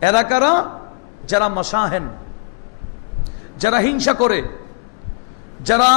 এরা কারা? যারা মাশাহেন, যারা হিংসা করে, যারা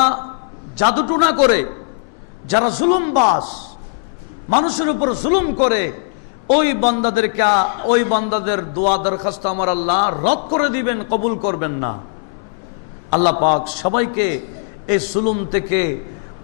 জাদুটুনা করে, যারা জুলুমবাজ, মানুষের উপর জুলুম করে, ওই বান্দাদের দোয়া দরখাস্ত আমার আল্লাহ রদ করে দিবেন, কবুল করবেন না। আল্লাহ পাক সবাইকে এই জুলুম থেকে,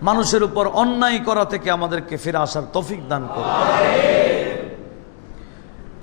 মানুষের উপর অন্যায় করা থেকে আমাদেরকে ফিরে আসার তৌফিক দান করুন।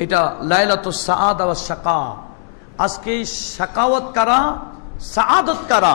এটা লাইলাতুস সাআদা ওয়াস শাকা। আজকে শাকাওয়াত কারা, সাআদত কারা?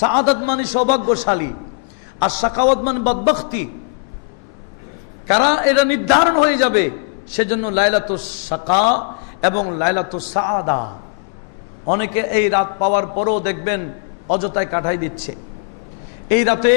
সাআদত মানে সৌভাগ্যশালী, আর শাকাওয়াত মানে বদবখতি। কারা? এটা নির্ধারণ হয়ে যাবে। সেজন্য লাইলাতুস শাকা এবং লাইলাতুস সাআদা। অনেকে এই রাত পাওয়ার পরও দেখবেন অযথায় কাটাই দিচ্ছে। এই রাতে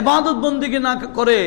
ইবাদত বন্দেগী না করে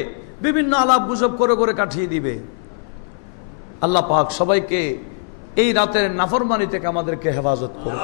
বিভিন্ন আলাপ গুজব করে করে কাটিয়ে দিবে। আল্লাহ পাক সবাইকে এই রাতের নাফরমানি থেকে আমাদেরকে হেফাজত করুন।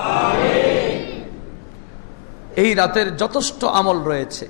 এই রাতের যথেষ্ট আমল রয়েছে।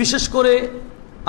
বিশেষ করে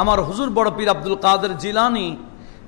আমার হুজুর বড় পীর আব্দুল কাদের জিলানী,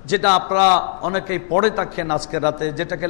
যেটা আপনারা অনেকেই পড়ে থাকেন আজকের রাতে, যেটাকে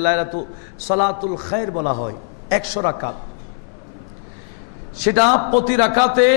সালাতুল খায়র বলা হয়, 100 রাকাত। সেটা প্রতি রাকাতে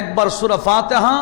একবার সূরা ফাতিহা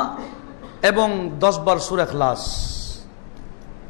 এবং 10 বার সূরা ইখলাস।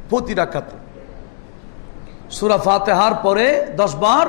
প্রতি রাকাতে সূরা ফাতিহার পরে 10 বার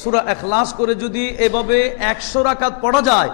সূরা ইখলাস করে যদি এভাবে 100 রাকাত পড়া যায়,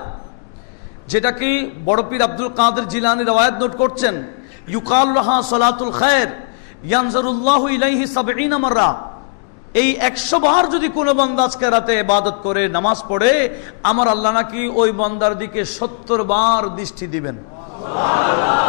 যেটা কি বড় পীর আব্দুল কাদের জিলানী রওয়ায়াত নোট করছেন, ইউকাল লাহা সালাতুল খায়র ইয়ানজুরুল্লাহু ইলাইহি 70 মাররা। এই 100 বার যদি কোনো বান্দা আজকে রাতে ইবাদত করে নামাজ পড়ে, আমার আল্লাহ নাকি ওই বান্দার দিকে 70 বার দৃষ্টি দিবেন। সুবহানাল্লাহ।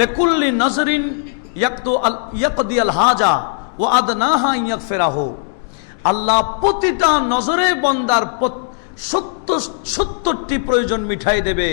লিকুল্লি নজরিন ইয়াকদি আল হাজা ওয়া আদনাহা ইয়াগফিরাহু। আল্লাহ প্রতিটা নজরে বান্দার 70টি প্রয়োজন মিঠাই দেবে।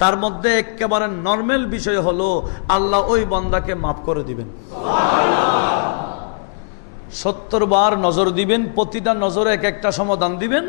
তার মধ্যে একেবারে নরমাল বিষয় হলো আল্লাহ ওই বান্দাকে মাফ করে দিবেন। সুবহানাল্লাহ। 70 বার নজর দিবেন, প্রতিটা নজরে এক একটা সমাধান দিবেন।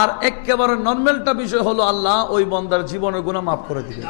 আর একেবারে নরমালটা বিষয় হলো আল্লাহ ওই বান্দার জীবনের গুনাহ মাফ করে দিবেন।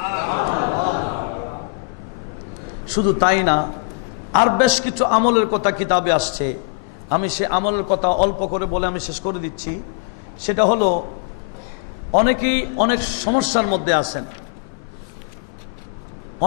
শুধু তাই না, আর বেশ কিছু আমলের কথা কিতাবে আসছে। আমি সে আমলের কথা অল্প করে বলে আমি শেষ করে দিচ্ছি। সেটা হলো, অনেকেই অনেক সমস্যার মধ্যে আছেন,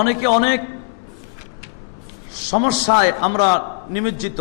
অনেকে অনেক সমস্যায় আমরা নিমজ্জিত।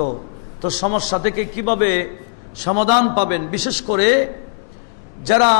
তো সমস্যা থেকে কিভাবে সমাধান পাবেন, বিশেষ করে যারা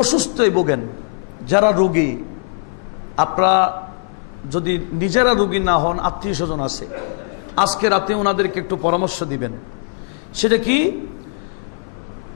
অসুস্থই ভোগেন, যারা রোগী, আপনারা যদি নিজেরা রোগী না হন, আত্মীয় স্বজন আছে, আজকে রাতে ওনাদেরকে একটু পরামর্শ দিবেন। সেটা কি,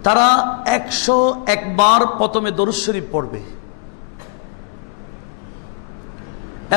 তারা 101 বার প্রথমে দরুদ শরীফ পড়বে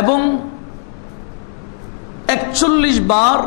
এবং 41 বার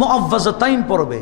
মুআওয়াযাতাইন পড়বে।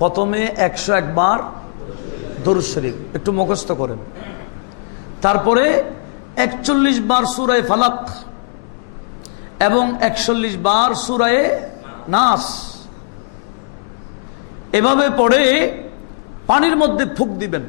প্রথমে 101 বার দরুদ শরীফ একটু মুখস্থ করেন, তারপরে 41 বার সূরা ফালাক এবং 41 বার সূরা নাস। এভাবে পড়ে পানির মধ্যে ফুঁক দিবেন,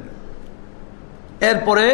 এরপরে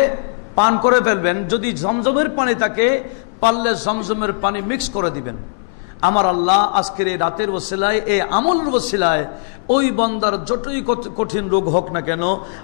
পান করে ফেলবেন। যদি জমজমের পানি থাকে, পারলে জমজমের পানি মিক্স করে দিবেন। আমার আল্লাহ আজকের এই রাতের ওসিলায়, এই আমলের ওসিলায় ওই বান্দার যতই কঠিন রোগ হোক না কেন,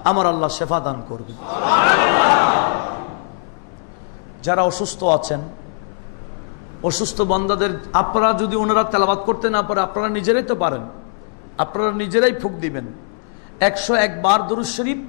আমার আল্লাহ শেফা দান করবে। যারা অসুস্থ আছেন, অসুস্থ বান্দাদের আপনারা যদি ওনারা তেলাওয়াত করতে না পারে, আপনারা নিজেরাই তো পারেন, আপনারা নিজেরাই ফুঁক দিবেন। 101 বার দরুদ শরীফ,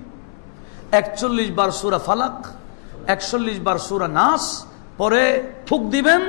41 বার সূরা ফালাক, 41 বার সূরা নাস পরে ফুঁক দিবেন।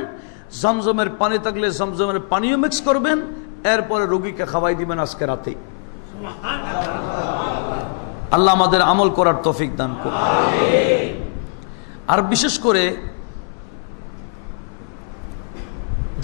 জমজমের পানি থাকলে জমজমের পানিও মিক্স করবেন, এরপরে রোগীকে খাওয়াই দিবেন আজকে রাতে। আল্লাহ আমাদের আমল করার তৌফিক দান করুন। আর বিশেষ করে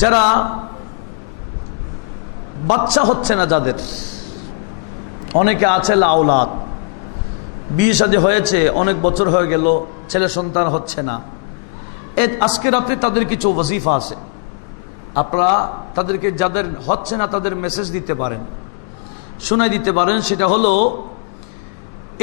যারা বাচ্চা হচ্ছে না, যাদের অনেকে আছে লাউলাদ, বিয়ে শাদী হয়েছে, অনেক বছর হয়ে গেল, ছেলে সন্তান হচ্ছে না, আজকে রাতে তাদের কিছু ওয়াজিফা আছে। আপনারা তাদেরকে, যাদের হচ্ছে না তাদের মেসেজ দিতে পারেন, শোনাই দিতে পারেন। সেটা হলো,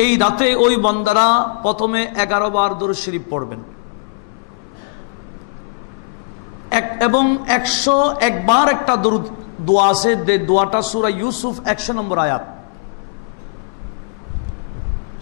এই রাতে ওই বান্দারা প্রথমে 11 বার দরুদ শরীফ পড়বেন এবং 101 বার একটা দরুদ দোয়া আছে, যে দোয়াটা সূরা ইউসুফ 100 নম্বর আয়াত।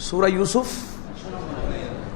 সূরা ইউসুফ,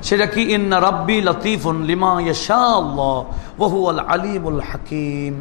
সেটা কি, ইন্না রাব্বি লতীফুন লিমা ইয়াশাআল্লাহ ওয়া হুয়াল আলিমুল হাকিম।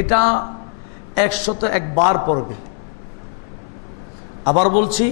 এটা 101 বার পড়বে। আবার বলছি,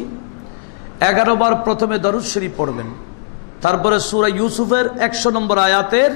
11 বার প্রথমে দরুদ শরীফ পড়বেন, তারপরে সূরা ইউসুফের 100 নম্বর আয়াতের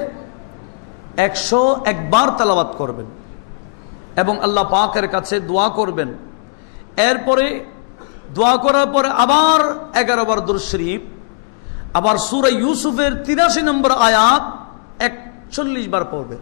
101 বার তেলাওয়াত করবেন এবং আল্লাহ পাকের কাছে দোয়া করবেন। এরপরে দোয়া করার পরে আবার 11 বার দরুদ শরীফ, আবার সূরা ইউসুফের 83 নম্বর আয়াত 41 বার পড়বে।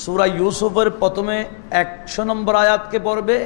সূরা ইউসুফের প্রথমে 100 নম্বর আয়াতকে পড়বে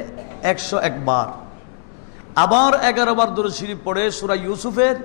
101 বার, আবার 11 বার দরুদ শরীফ পড়ে সূরা ইউসুফের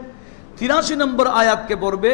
83 নম্বর আয়াতকে পড়বে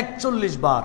41 বার।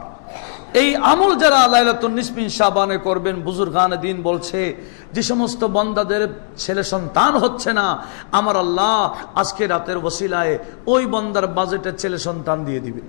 এই আমল যারা লাইলাতুন নিসফি শাবানে করবেন, বুজুর্গানে দ্বীন বলছে যে সমস্ত বান্দাদের ছেলে সন্তান হচ্ছে না, আমার আল্লাহ আজকে রাতের ওসিলায় ওই বান্দার বাজেটে ছেলে সন্তান দিয়ে দিবে।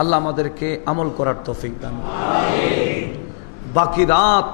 আল্লাহ আমাদেরকে আমল করার তৌফিক দান করুন, বাকি রাত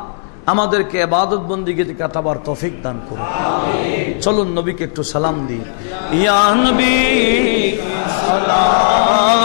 আমাদেরকে ইবাদত বন্দেগীতে কাটাবার তৌফিক দান করুন। চলুন নবীকে একটু সালাম দিই। ইয়া নবী সালাম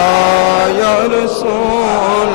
আয়া রাসূল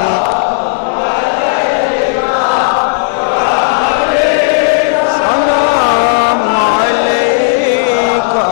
সালাম আলাইকা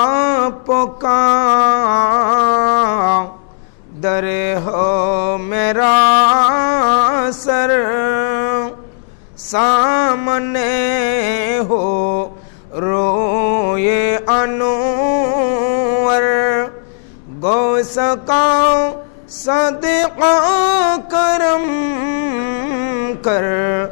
आपका दर हो मेरा सर सामने हो रोए अनवर गौ सका सदका करम कर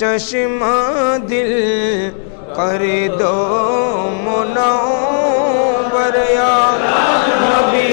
चश्मा दिल कर दो मुनव्वर या नबी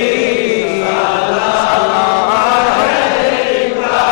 सलाम अलैका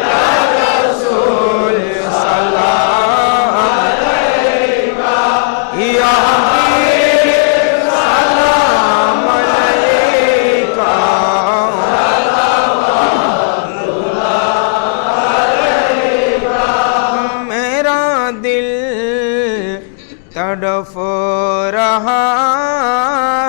या रसूल सलाम अलैका या हबीब सलाम अलैका मेरा दिल तड़फ रहा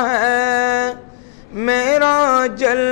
है, मेरा जल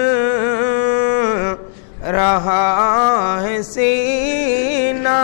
रहा है सीना,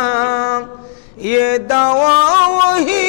ये दवा वही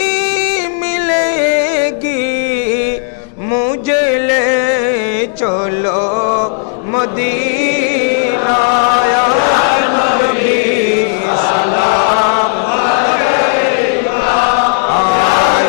मिलेगी मुझे ले चलो मदीना या नबी सलाम अलैका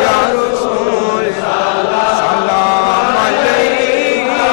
या रसूल सलाम अलैका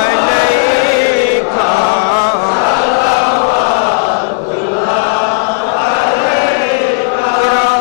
अलैका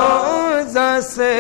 रोज़ा से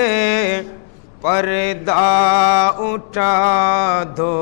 पर्दा उठा दो,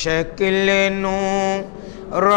शक्ल नूरानी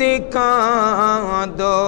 दिखा दो,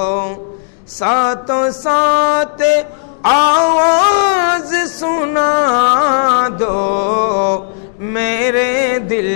साथों साथ आवाज सुना दो, मेरे दिल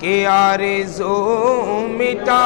की आरज़ू मिटा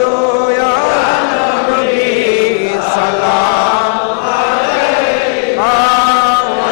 दो या नबी सलाम अलैका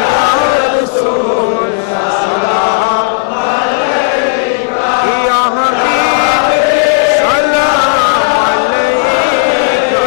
या रसूल सलाम अलैका या हबीब सलाम अलैका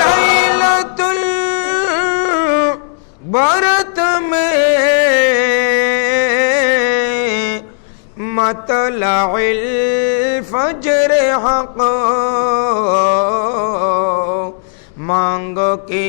लैलतुल बरत में मतलइल फजर हक़ मांगो की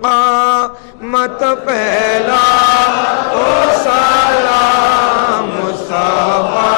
इस्तिक़ामत पहला ओ सलाम मुस्तफ़ा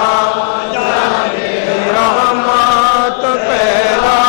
जाने रहमत पहला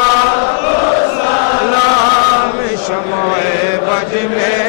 ओ सलाम शमए बज में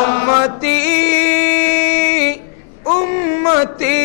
उम्मती उम्मती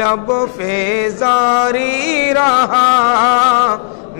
लब फेजारी रहा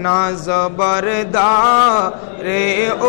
ना ज़बरदार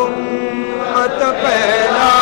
उम्मत पहला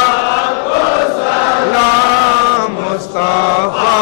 सलाम मुस्तफ़ा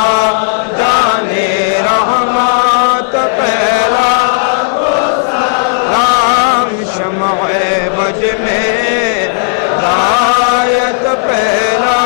जाने रहमत पहला सलाम शमए बज में दायत पहला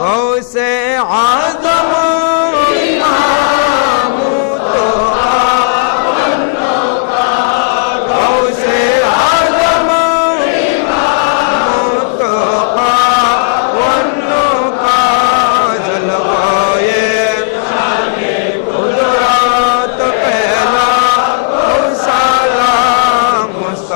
गौ से आज़म इमाम तो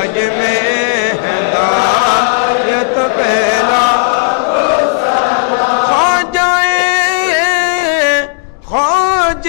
بج میں ہدایت پھیلا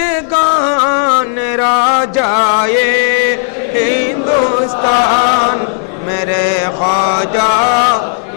خواجگان راجائے ہندوستان میرے خواجہ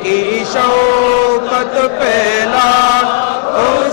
کی شوکت پھیلا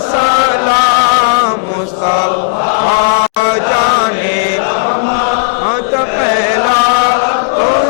سلام مصطفیٰ جانے ہاتھ پھیلا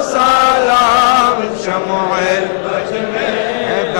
سلام شمع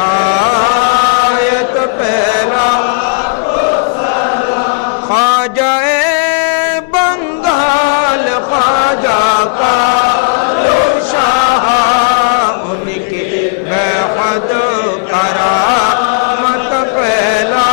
ہدایت پھیلا خواجہ بنگال خواجہ کا شاہ ان کی بےحد کرامت پھیلا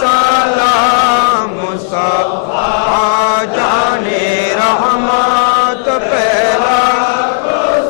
سلام مصطفیٰ جانے رحمت پھیلا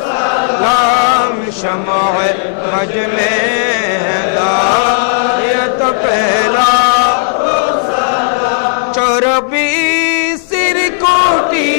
سلام شمع بج میں ہدایت پھیلا چربی سر کوٹی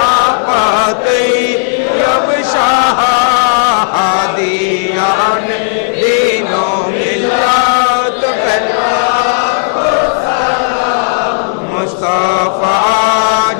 آقاتی یب شاہ ہادیان دینوں ملت پھیلا مصطفیٰ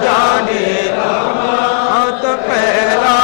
جانے ہاتھ پھیلا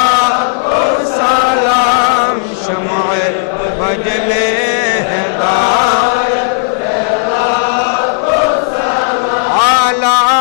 سلام شمع بج میں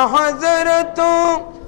حضرت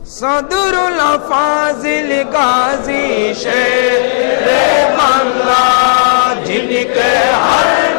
صدر الافاضل غازی شیر بنگلہ جن کے ہر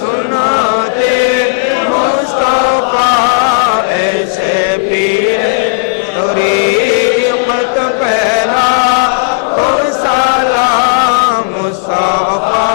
سناتے مصطفیٰ ایسے پیر طریقت پھیلا سلام مصطفیٰ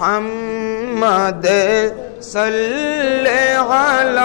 محمد صلی علی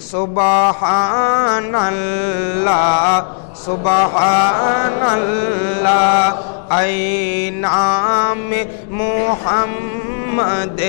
سبحان اللہ سبحان اللہ اے نام محمد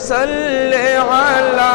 صلی علی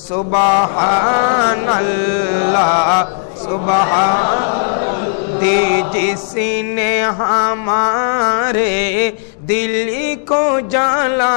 سبحان اللہ سبحان دی جس نے ہمارے دل کو جلا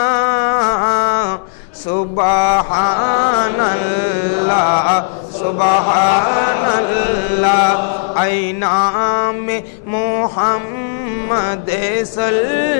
سبحان اللہ سبحان اللہ اے نام محمد صلی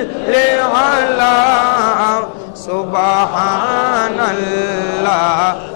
علیہ سبحان اللہ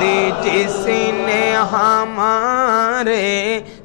دی جس نے ہمارے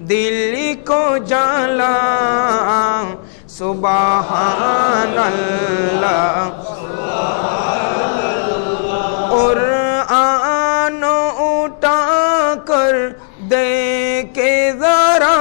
دل کو جلا سبحان اللہ قرآن اٹھا کر دیکھے ذرا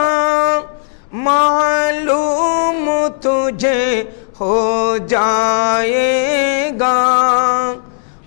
معلوم تجھے ہو جائے گا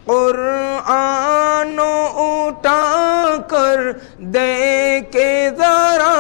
قرآن اٹھا کر دیکھے ذرا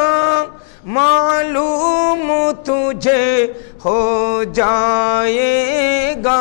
معلوم تجھے ہو جائے گا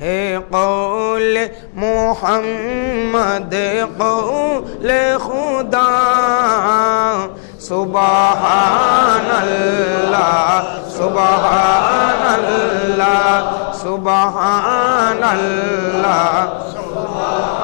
ہے قول محمد قول خدا سبحان اللہ سبحان اللہ سبحان اللہ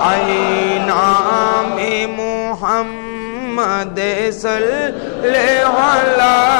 اے نام محمد صلی علیہ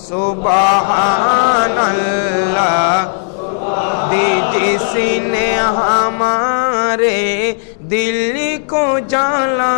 سبحان اللہ دی جس نے ہمارے دل کو جلا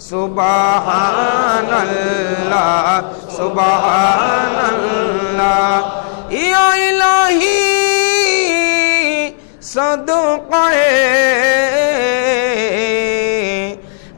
سبحان اللہ سبحان اللہ یا الہی صدقہ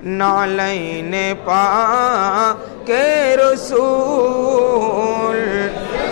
نعلین پاک رسول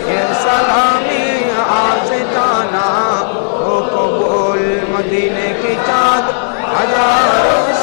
یہ سلامی آستانہ ہو قبول مدینے کی چاند ہزاروں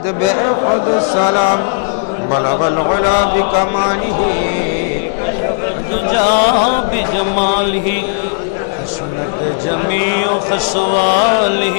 قد بأحد السلام بلغ العلا بكماله جا بجماله حسنت جميع خصاله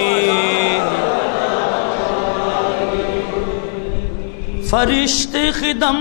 فرشتے خدم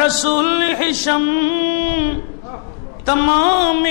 رسول حشم تمام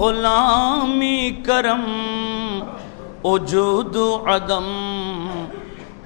غلامی کرم وجود عدم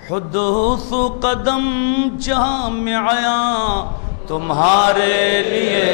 حدوث قدم جامعہ تمہارے لیے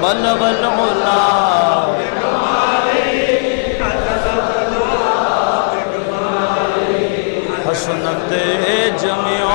بلغ العلا حسنت جمیع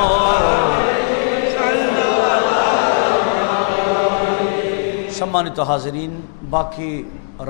সম্মানিত হাজিরিন, বাকি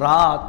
রাত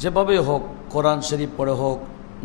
যেভাবে হোক, কোরআন শরীফ পড়ে হোক,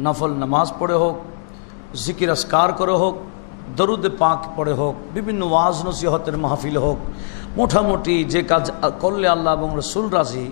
নফল নামাজ পড়ে হোক, জিকির আসকার করে হোক, দরুদ পাক পড়ে হোক, বিভিন্ন ওয়াজ নসিহতের মাহফিল হোক, মোটামুটি যে কাজ করলে আল্লাহ এবং রসুল রাজি,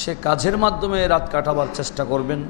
সে কাজের মাধ্যমে রাত কাটাবার চেষ্টা করবেন।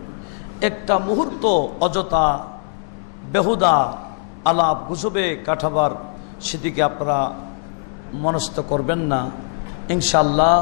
একটা মুহূর্ত অযথা বেহুদা আলাপ গুজবে কাটাবার সেদিকে আপনারা মনস্থ করবেন না। ইনশাআল্লাহ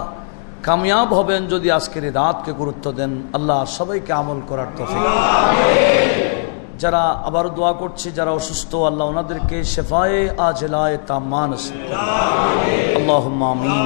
কামিয়াব হবেন যদি আজকের এই রাতকে গুরুত্ব দেন। আল্লাহ সবাইকে আমল করার তৌফিক। যারা আবারও দোয়া করছি, যারা অসুস্থ, আল্লাহ ওনাদেরকে শেফায়ে আজলায়ে তাম্মা নসিব করুন। আল্লাহুম্মা আমিন।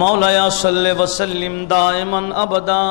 মাওলায়া সাল্লি ওয়া সাল্লিম দাইমান আবাদা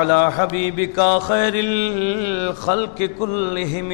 আলা হাবিবিকা খায়রিল খালকি কুল্লিহিম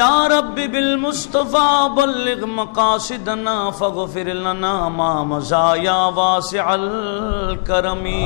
या रब्बी बिल मुस्तफा बल्लिग मकासिदना फगफिर लना मा मज़ाया वासिअल करमी।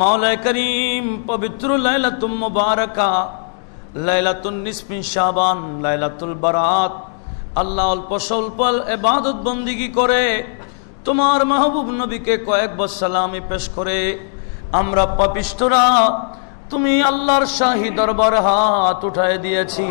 मौला करीम पवित्र लैलतुल मुबारका लैलतुन निस्फिन शाबान लैलतुल बरात আল্লাহ অল্প স্বল্প ইবাদত বন্দিগি করে তোমার মাহবুব নবীকে কয়েকবার সালামি পেশ করে আমরা পাপিষ্ঠরা তুমি আল্লাহর শাহী দরবার হাত উঠায় দিয়েছি।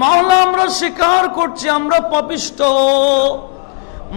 মাওলা আমরা স্বীকার করছি আমরা পাপিষ্ঠ।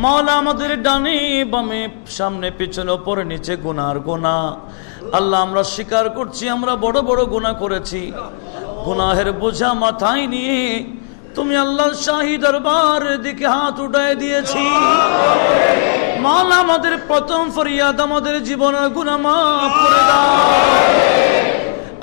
মাওলা আমাদের ডানে বামে সামনে পিছনে উপরে নিচে গুনার গুনাহ। আল্লাহ আমরা স্বীকার করছি আমরা বড় বড় গুনাহ করেছি। গুনাহের বোঝা মাথায় নিয়ে তুমি আল্লাহর শাহী দরবারের দিকে হাত উঠায় দিয়েছি। মাওলা আমাদের প্রথম ফরিয়াদ আমাদের জীবনের গুনাহ মাফ করে দাও।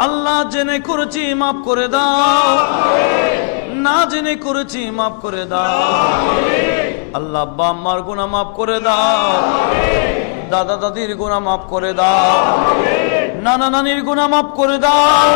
আল্লাহ জেনে করেছি মাফ করে দাও, না জেনে করেছি মাফ করে দাও। আল্লাহ আব্বা আম্মার গুনাহ মাফ করে দাও, দাদা দাদির গুনাহ মাফ করে দাও, নানা নানির গুনাহ মাফ করে দাও,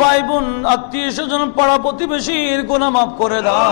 ভাই বোন আত্মীয় স্বজন পাড়া প্রতিবেশীর গুনাহ মাফ করে দাও।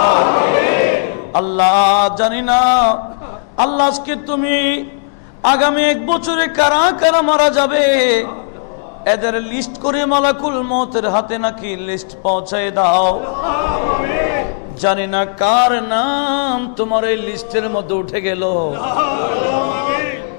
আল্লাহ জানি না আল্লাহ আজকে তুমি আগামী 1 বছরে কারা কারা মারা যাবে এদের লিস্ট করে মালাকুল মউতের হাতে নাকি লিস্ট পৌঁছায় দাও। জানি না কার নাম তোমার এই লিস্টের মধ্যে উঠে গেল।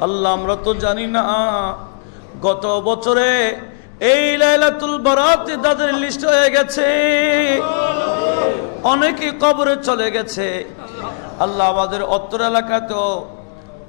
আল্লাহ আমরা তো জানি না গত বছরে এই লাইলাতুল বারাতে তাদের লিস্ট হয়ে গেছে, অনেকে কবরে চলে গেছে। আল্লাহ আমাদের অত্তর এলাকাতেও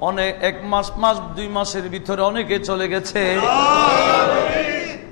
অনেক 1 মাস 2 মাসের ভিতরে অনেকে চলে গেছে।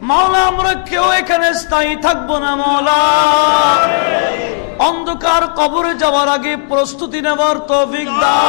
মাওলা আমরা কেউ এখানে স্থায়ী থাকবো না। মাওলা অন্ধকার কবরে যাওয়ার আগে প্রস্তুতি নেওয়ার তৌফিক দাও।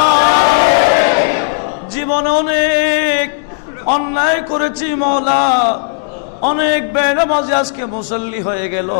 জীবনে অনেক অন্যায় করেছি মাওলা, অনেক বেনামাজি আজকে মুসল্লি হয়ে গেল,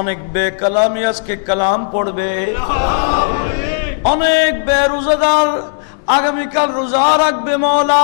অনেক বেকালামি আজকে কালাম পড়বে, অনেক বেরোজাদার আগামীকাল রোজা রাখবে। মাওলা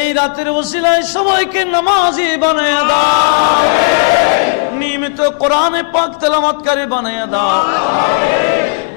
এই রাতের ওসিলায় সবাইকে নামাজি বানায়া দাও, নিয়মিত কোরআনে পাক তেলাওয়াতকারী বানায়া দাও,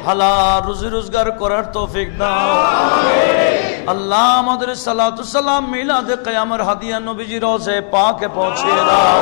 হালাল রুজি রোজগার করার তৌফিক দাও। আল্লাহ আমাদের সালাতু সালাম মিলাদে কিয়ামের হাদিয়া নবীজির রওজা পাকে পৌঁছে দাও।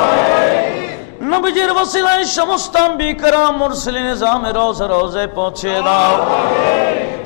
নবীজির ওসিলায় সমস্ত আম্বিয়া کرام মুরসালিন নিজামে রওজা রওজায় পৌঁছে দাও।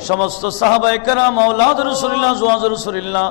সমস্ত সাহাবায়ে کرام আওলাদ রাসূলুল্লাহ জওয়াজ রাসূলুল্লাহ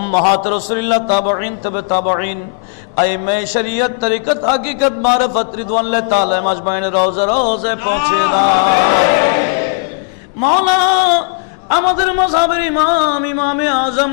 উম্মাহাত রাসূলুল্লাহ তাবেঈন তবে তাবেঈন আইমে শরীয়ত তরিকত হাকিকত মারিফত রিদওয়ানুল্লাহ তাআলা মাজমাইন রওজা রওজায় পৌঁছে দাও। মাওলা আমাদের মাযহাবের ইমাম ইমামে আজম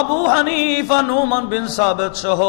আবু হানিফা নুমান বিন সাবিত সহ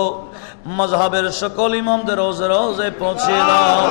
মাযহাবের সকল ইমামদের রোজে রোজে পৌঁছে দাও।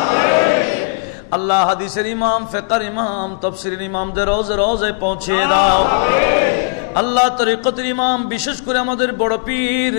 আল্লাহ হাদিসের ইমাম, ফিকহের ইমাম, তাফসীরের ইমামদের রোজে রোজে পৌঁছে দাও। আল্লাহ তরিকতের ইমাম, বিশেষ করে আমাদের বড় পীর,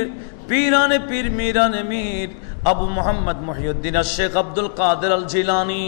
পীরানে পীর মিরানে মীর আবু মোহাম্মদ মহিউদ্দিন শেখ আব্দুল কাদের আল জিলানি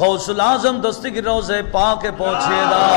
গৌসুল আজম দস্তগীর রোজে পাকে পৌঁছে দাও।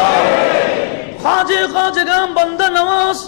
খাজা বান্দা নওয়াজ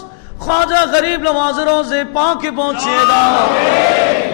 ख्वाजा गरीब नवाज रोज़े पाक पहुंचे दाओ।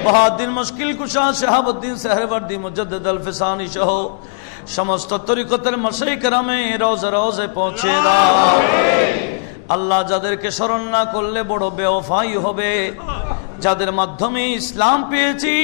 बहादुर मुश्किल कुशा शहाबुद्दीन सहरवर्दी मुजद्दिद अल फिसानी शहो समस्त तरिकतेर मशाइख केरामे रोज़े रोज़े पहुंचे दाओ। আল্লাহ যাদেরকে স্মরণ না করলে বড় বেওফাই হবে, যাদের মাধ্যমে ইসলাম পেয়েছি,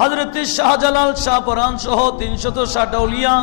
হযরত শাহজালাল শাহপরান সহ 360 আউলিয়া,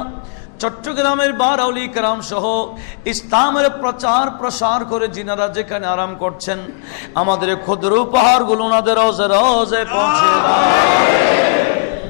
চট্টগ্রামের 12 আউলি کرام সহ ইসলামের প্রচার প্রসার করে যিনারা যেখানে আরাম করছেন, আমাদের ক্ষুদ্র উপহারগুলো ওনাদের রোজে রোজে পৌঁছে দাও।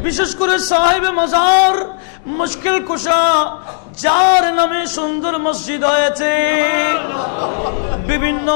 বিশেষ করে সাহেবে মাজার মুশকিল কুশা, যার নামে সুন্দর মসজিদ হয়েছে, বিভিন্ন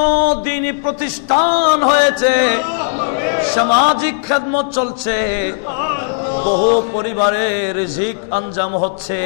দ্বীনি প্রতিষ্ঠান হয়েছে, সামাজিক খেদমত চলছে, বহু পরিবারের রিজিক আঞ্জাম হচ্ছে।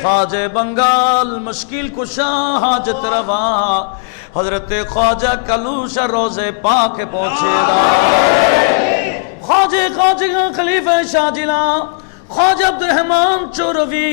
খাজে বাঙ্গাল মুশকিল কুশা হাজত রওয়া হযরত খ্বাজা কালুশা রোজে পাকে পৌঁছে দাও। খাজা খলিফা শাহজিলা খ্বাজা আব্দুর রহমান চৌরভি,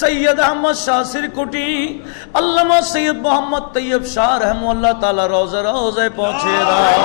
সৈয়দ আহমদ শাহ সিরকুটি, আল্লামা সৈয়দ মোহাম্মদ তৈয়ব শাহ রহমাতুল্লাহ তাআলা রোজে রোজে পৌঁছে দাও।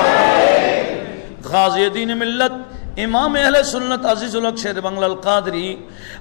গাজী দ্বীন মিল্লাত ইমাম আহলে সুন্নাত আজিজুল হক শের বাংলাল কাদরি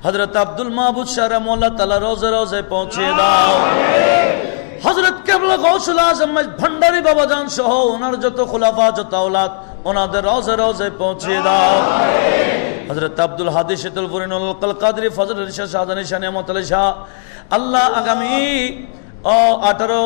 হযরত আব্দুল মাহবুব শাহ রহমাতুল্লাহ তাআলা রোজে রোজে পৌঁছে দাও। হযরত কেবলা গৌসুল আজম ভান্ডারী বাবাজান সহ ওনার যত খুলাফা, যত আওলাদ, ওনাদের রোজে রোজে পৌঁছে দাও। হযরত আব্দুল হাদি শীতুল ফরিনুল কল কাদরি ফজল ইরশাদ শাহজানি শাহ নিয়ামত আলী শাহ, আল্লাহ আগামী 18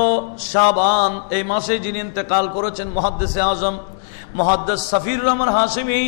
শাবান এই মাসে যিনি ইন্তেকাল করেছেন মুহাদ্দিস আজম মুহাদ্দিস সফিউর রহমান হাশিমি,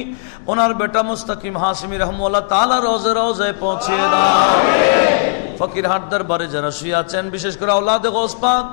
ওনার বেটা মুস্তাকিম হাশিমি রহমাতুল্লাহ তাআলা রোজে রোজে পৌঁছে দাও। ফকিরহাট দরবারে যারা শুয়ে আছেন, বিশেষ করে আওলাদে গৌস পাক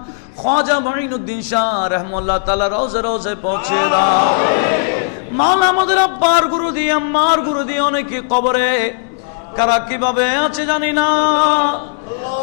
খ্বাজা মুঈনুদ্দিন শাহ রহমাতুল্লাহ তাআলা রোজে রোজে পৌঁছে দাও। মাওলা আমাদের আব্বার গুরু দিয়ে, আম্মার গুরু দিয়ে অনেকে কবরে, কারা কিভাবে আছে জানি না।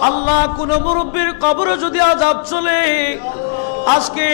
আল্লাহ কোন মুরব্বির কবরে যদি আযাব চলে, আজকে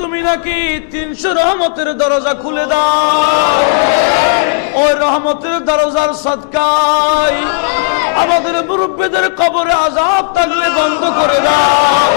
তুমি নাকি 300 রহমতের দরজা খুলে দাও। ওই রহমতের দরজার সদকায় আমাদের মুরব্বিদের কবরে আযাব থাকলে বন্ধ করে দাও,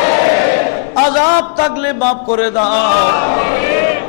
আযাব থাকলে মাফ করে দাও,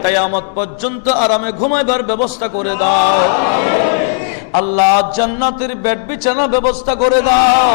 কিয়ামত পর্যন্ত আরামে ঘুমাইবার ব্যবস্থা করে দাও। আল্লাহ জান্নাতের বেড বিছানা ব্যবস্থা করে দাও,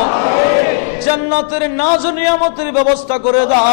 জান্নাতের নাজ নিয়ামতের ব্যবস্থা করে দাও।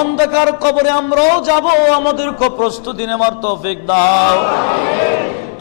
অন্ধকার কবরে আমরাও যাব, আমাদেরকে প্রস্তুতি নেওয়ার তৌফিক দাও।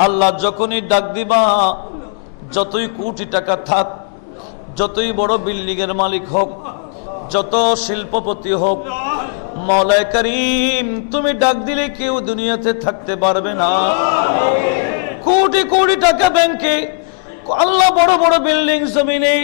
আল্লাহ যখনই ডাক দিবা, যতই কোটি টাকা থাক, যতই বড় বিল্ডিং এর মালিক হোক, যত শিল্পপতি হোক, মওলায়ে করিম তুমি ডাক দিলে কেউ দুনিয়াতে থাকতে পারবে না। কোটি কোটি টাকা ব্যাংকে, আল্লাহ বড় বড় বিল্ডিং জমিনে,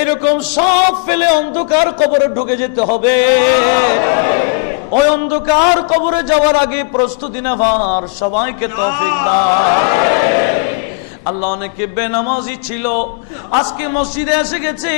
এরকম সব ফেলে অন্ধকার কবরে ঢুকে যেতে হবে। ওই অন্ধকার কবরে যাওয়ার আগে প্রস্তুতি নেওয়ার সবাইকে তৌফিক দাও। আল্লাহ অনেকে বেনামাজি ছিল, আজকে মসজিদে এসে গেছে,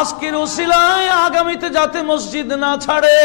আজকের ওসিলায় আগামীতে যাতে মসজিদ না ছাড়ে,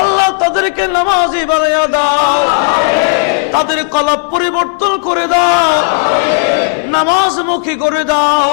আল্লাহ তাদেরকে নামাজি বানায়া দাও, তাদের কলব পরিবর্তন করে দাও, নামাজ মুখী করে দাও,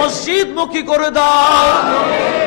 মসজিদ মুখী করে দাও,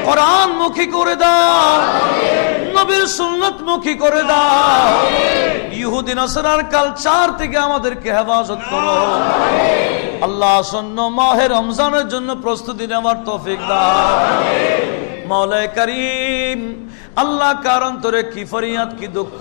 কোরআন মুখী করে দাও, নবীর সুন্নাত মুখী করে দাও। ইহুদি নাসারার কালচার থেকে আমাদেরকে হেফাজত করো। আল্লাহ আসন্ন মাহে রমজানের জন্য প্রস্তুতি নেওয়ার তৌফিক দাও। মাওলায়ে করিম আল্লাহ কার অন্তরে কি ফরিয়াদ, কি দুঃখ,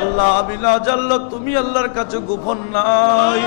আল্লাহ আমি না জানলে তুমি আল্লাহর কাছে গোপন নাই।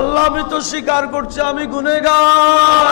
আল্লাহ আমি তো স্বীকার করছি আমি গুনেহগার।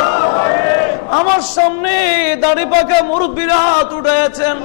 আমার সামনে দাড়ি পাকা মুরব্বীরা হাত উঠাইছেন,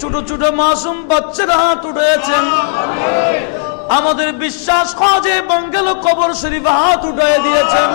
ছোট ছোট মাসুম বাচ্চারা হাত উঠাইছেন। আমাদের বিশ্বাস খাজে বাঙ্গালো কবর শরীফ হাত উঠাই দিয়েছেন।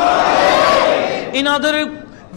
ইনাদের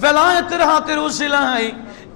বেলায়েতের হাতের উসিলায়,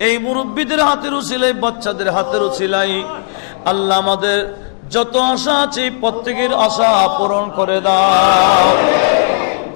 এই মুরব্বীদের হাতের উসিলায়, বাচ্চাদের হাতের উসিলায় আল্লাহ আমাদের যত আশা আছে প্রত্যেকের আশা পূরণ করে দাও।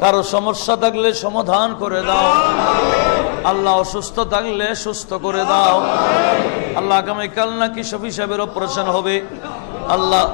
কারো সমস্যা থাকলে সমাধান করে দাও আল্লাহ, অসুস্থ থাকলে সুস্থ করে দাও আল্লাহ। আগামীকাল নাকি শফি সাহেবের অপারেশন হবে আল্লাহ।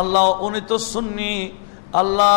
আল্লাহ উনি তো সুন্নি আল্লাহ,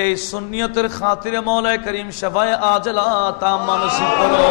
এই সুন্নিয়তের খাতিরে মৌলায়ে করিম শাফায়ে আজলা তাম্মা নসিব করো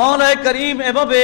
মৌলায়ে করিম। এভাবে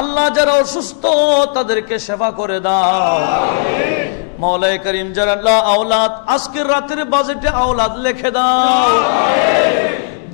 আল্লাহ যারা অসুস্থ তাদেরকে সেবা করে দাও মৌলায়ে করিম। যারা আল্লাহ আওলাদ, আজকের রাতের বাজেটে আওলাদ লিখে দাও।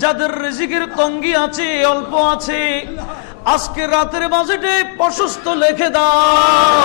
যাদের রিজিকের তঙ্গি আছে, অল্প আছে, আজকের রাতের বাজেটে প্রশস্ত লিখে দাও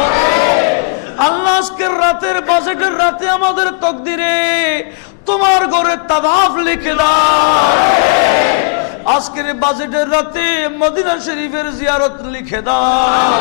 আল্লাহ। আজকের রাতের বাজেটের রাতে আমাদের তকদিরে তোমার ঘরে তাওয়াফ লিখে দাও। আজকের বাজেটের রাতে মদিনা শরীফের জিয়ারত লিখে দাও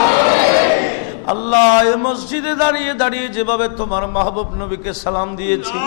আল্লাহ। এই মসজিদে দাঁড়িয়ে দাঁড়িয়ে যেভাবে তোমার মাহবুব নবীকে সালাম দিয়েছি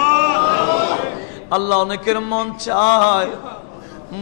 আল্লাহ, অনেকের মন চায়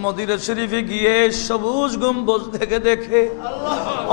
মদিনা শরীফে গিয়ে সবুজ গম্বুজ দেখে দেখে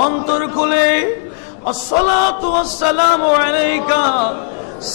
অন্তর খুলে আসসালাতু ওয়াসসালামু আলাইকা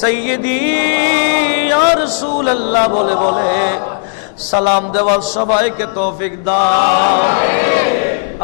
সাইয়্যিদি ইয়া রাসূলুল্লাহ বলে বলে সালাম দেওয়ার সবাইকে তৌফিক দাও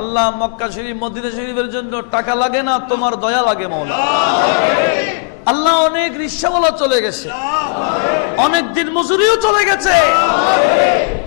আল্লাহ। মক্কা শরীফ মদিনা শরীফের জন্য টাকা লাগে না, তোমার দয়া লাগে মওলা আল্লাহ। অনেক রিকশাওয়ালা চলে গেছে, অনেক দিন মজুরিও চলে গেছে,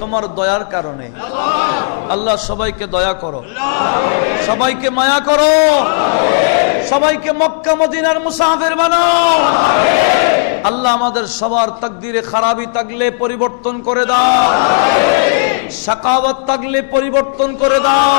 তোমার দয়ার কারণে আল্লাহ। সবাইকে দয়া করো, সবাইকে মায়া করো, সবাইকে মক্কা মদিনার মুসাফির বানাও আল্লাহ। আমাদের সবার তাকদীরে খারাপি থাকলে পরিবর্তন করে দাও, শাকাওয়াত থাকলে পরিবর্তন করে দাও,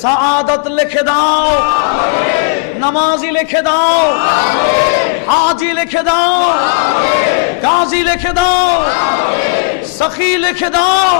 সাআদাত লিখে দাও, নামাজি লিখে দাও, হাজি লিখে দাও, গাজী লিখে দাও, সখী লিখে দাও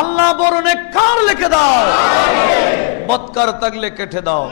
আল্লাহ। বড় নেককার লিখে দাও, বদকার থাকলে কেটে দাও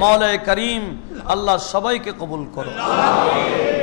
মওলায়ে করিম আল্লাহ। সবাইকে কবুল করো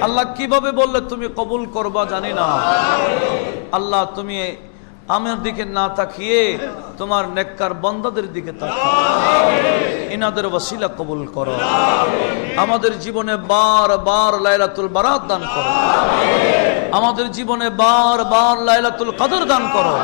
আল্লাহ। কিভাবে বললে তুমি কবুল করবা জানি না আল্লাহ। তুমি আমার দিকে না তাকিয়ে তোমার নেককার বান্দাদের দিকে তাকাও, ইনাদের ওসিলা কবুল করো। আমাদের জীবনে বারবার লাইলাতুল বারাত দান করো, আমাদের জীবনে বারবার লাইলাতুল কদর দান করো,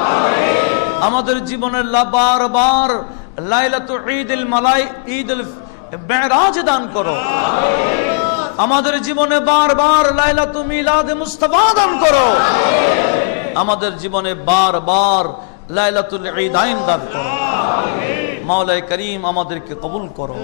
আমাদের জীবনে বারবার লাইলাতুল ঈদুল ঈদুল মেরাজ দান করো, আমাদের জীবনে বারবার লাইলাতুল মিলাদ মুস্তাফা দান করো, আমাদের জীবনে বারবার লাইলাতুল ঈদাইন দান করো মওলায়ে করিম। আমাদেরকে কবুল করো।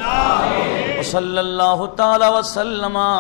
সাল্লাল্লাহু তাআলা ওয়া সাল্লামা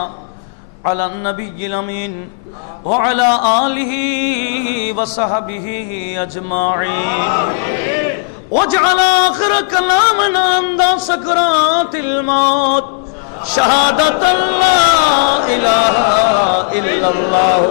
আলা নবিয়্যিল আমিন ওয়া আলা আলিহি ওয়া সাহবিহি আজমাইন। واجعل آخر كلامنا عند سكرات الموت شهادة لا إله إلا الله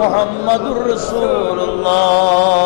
محمد رسول الله.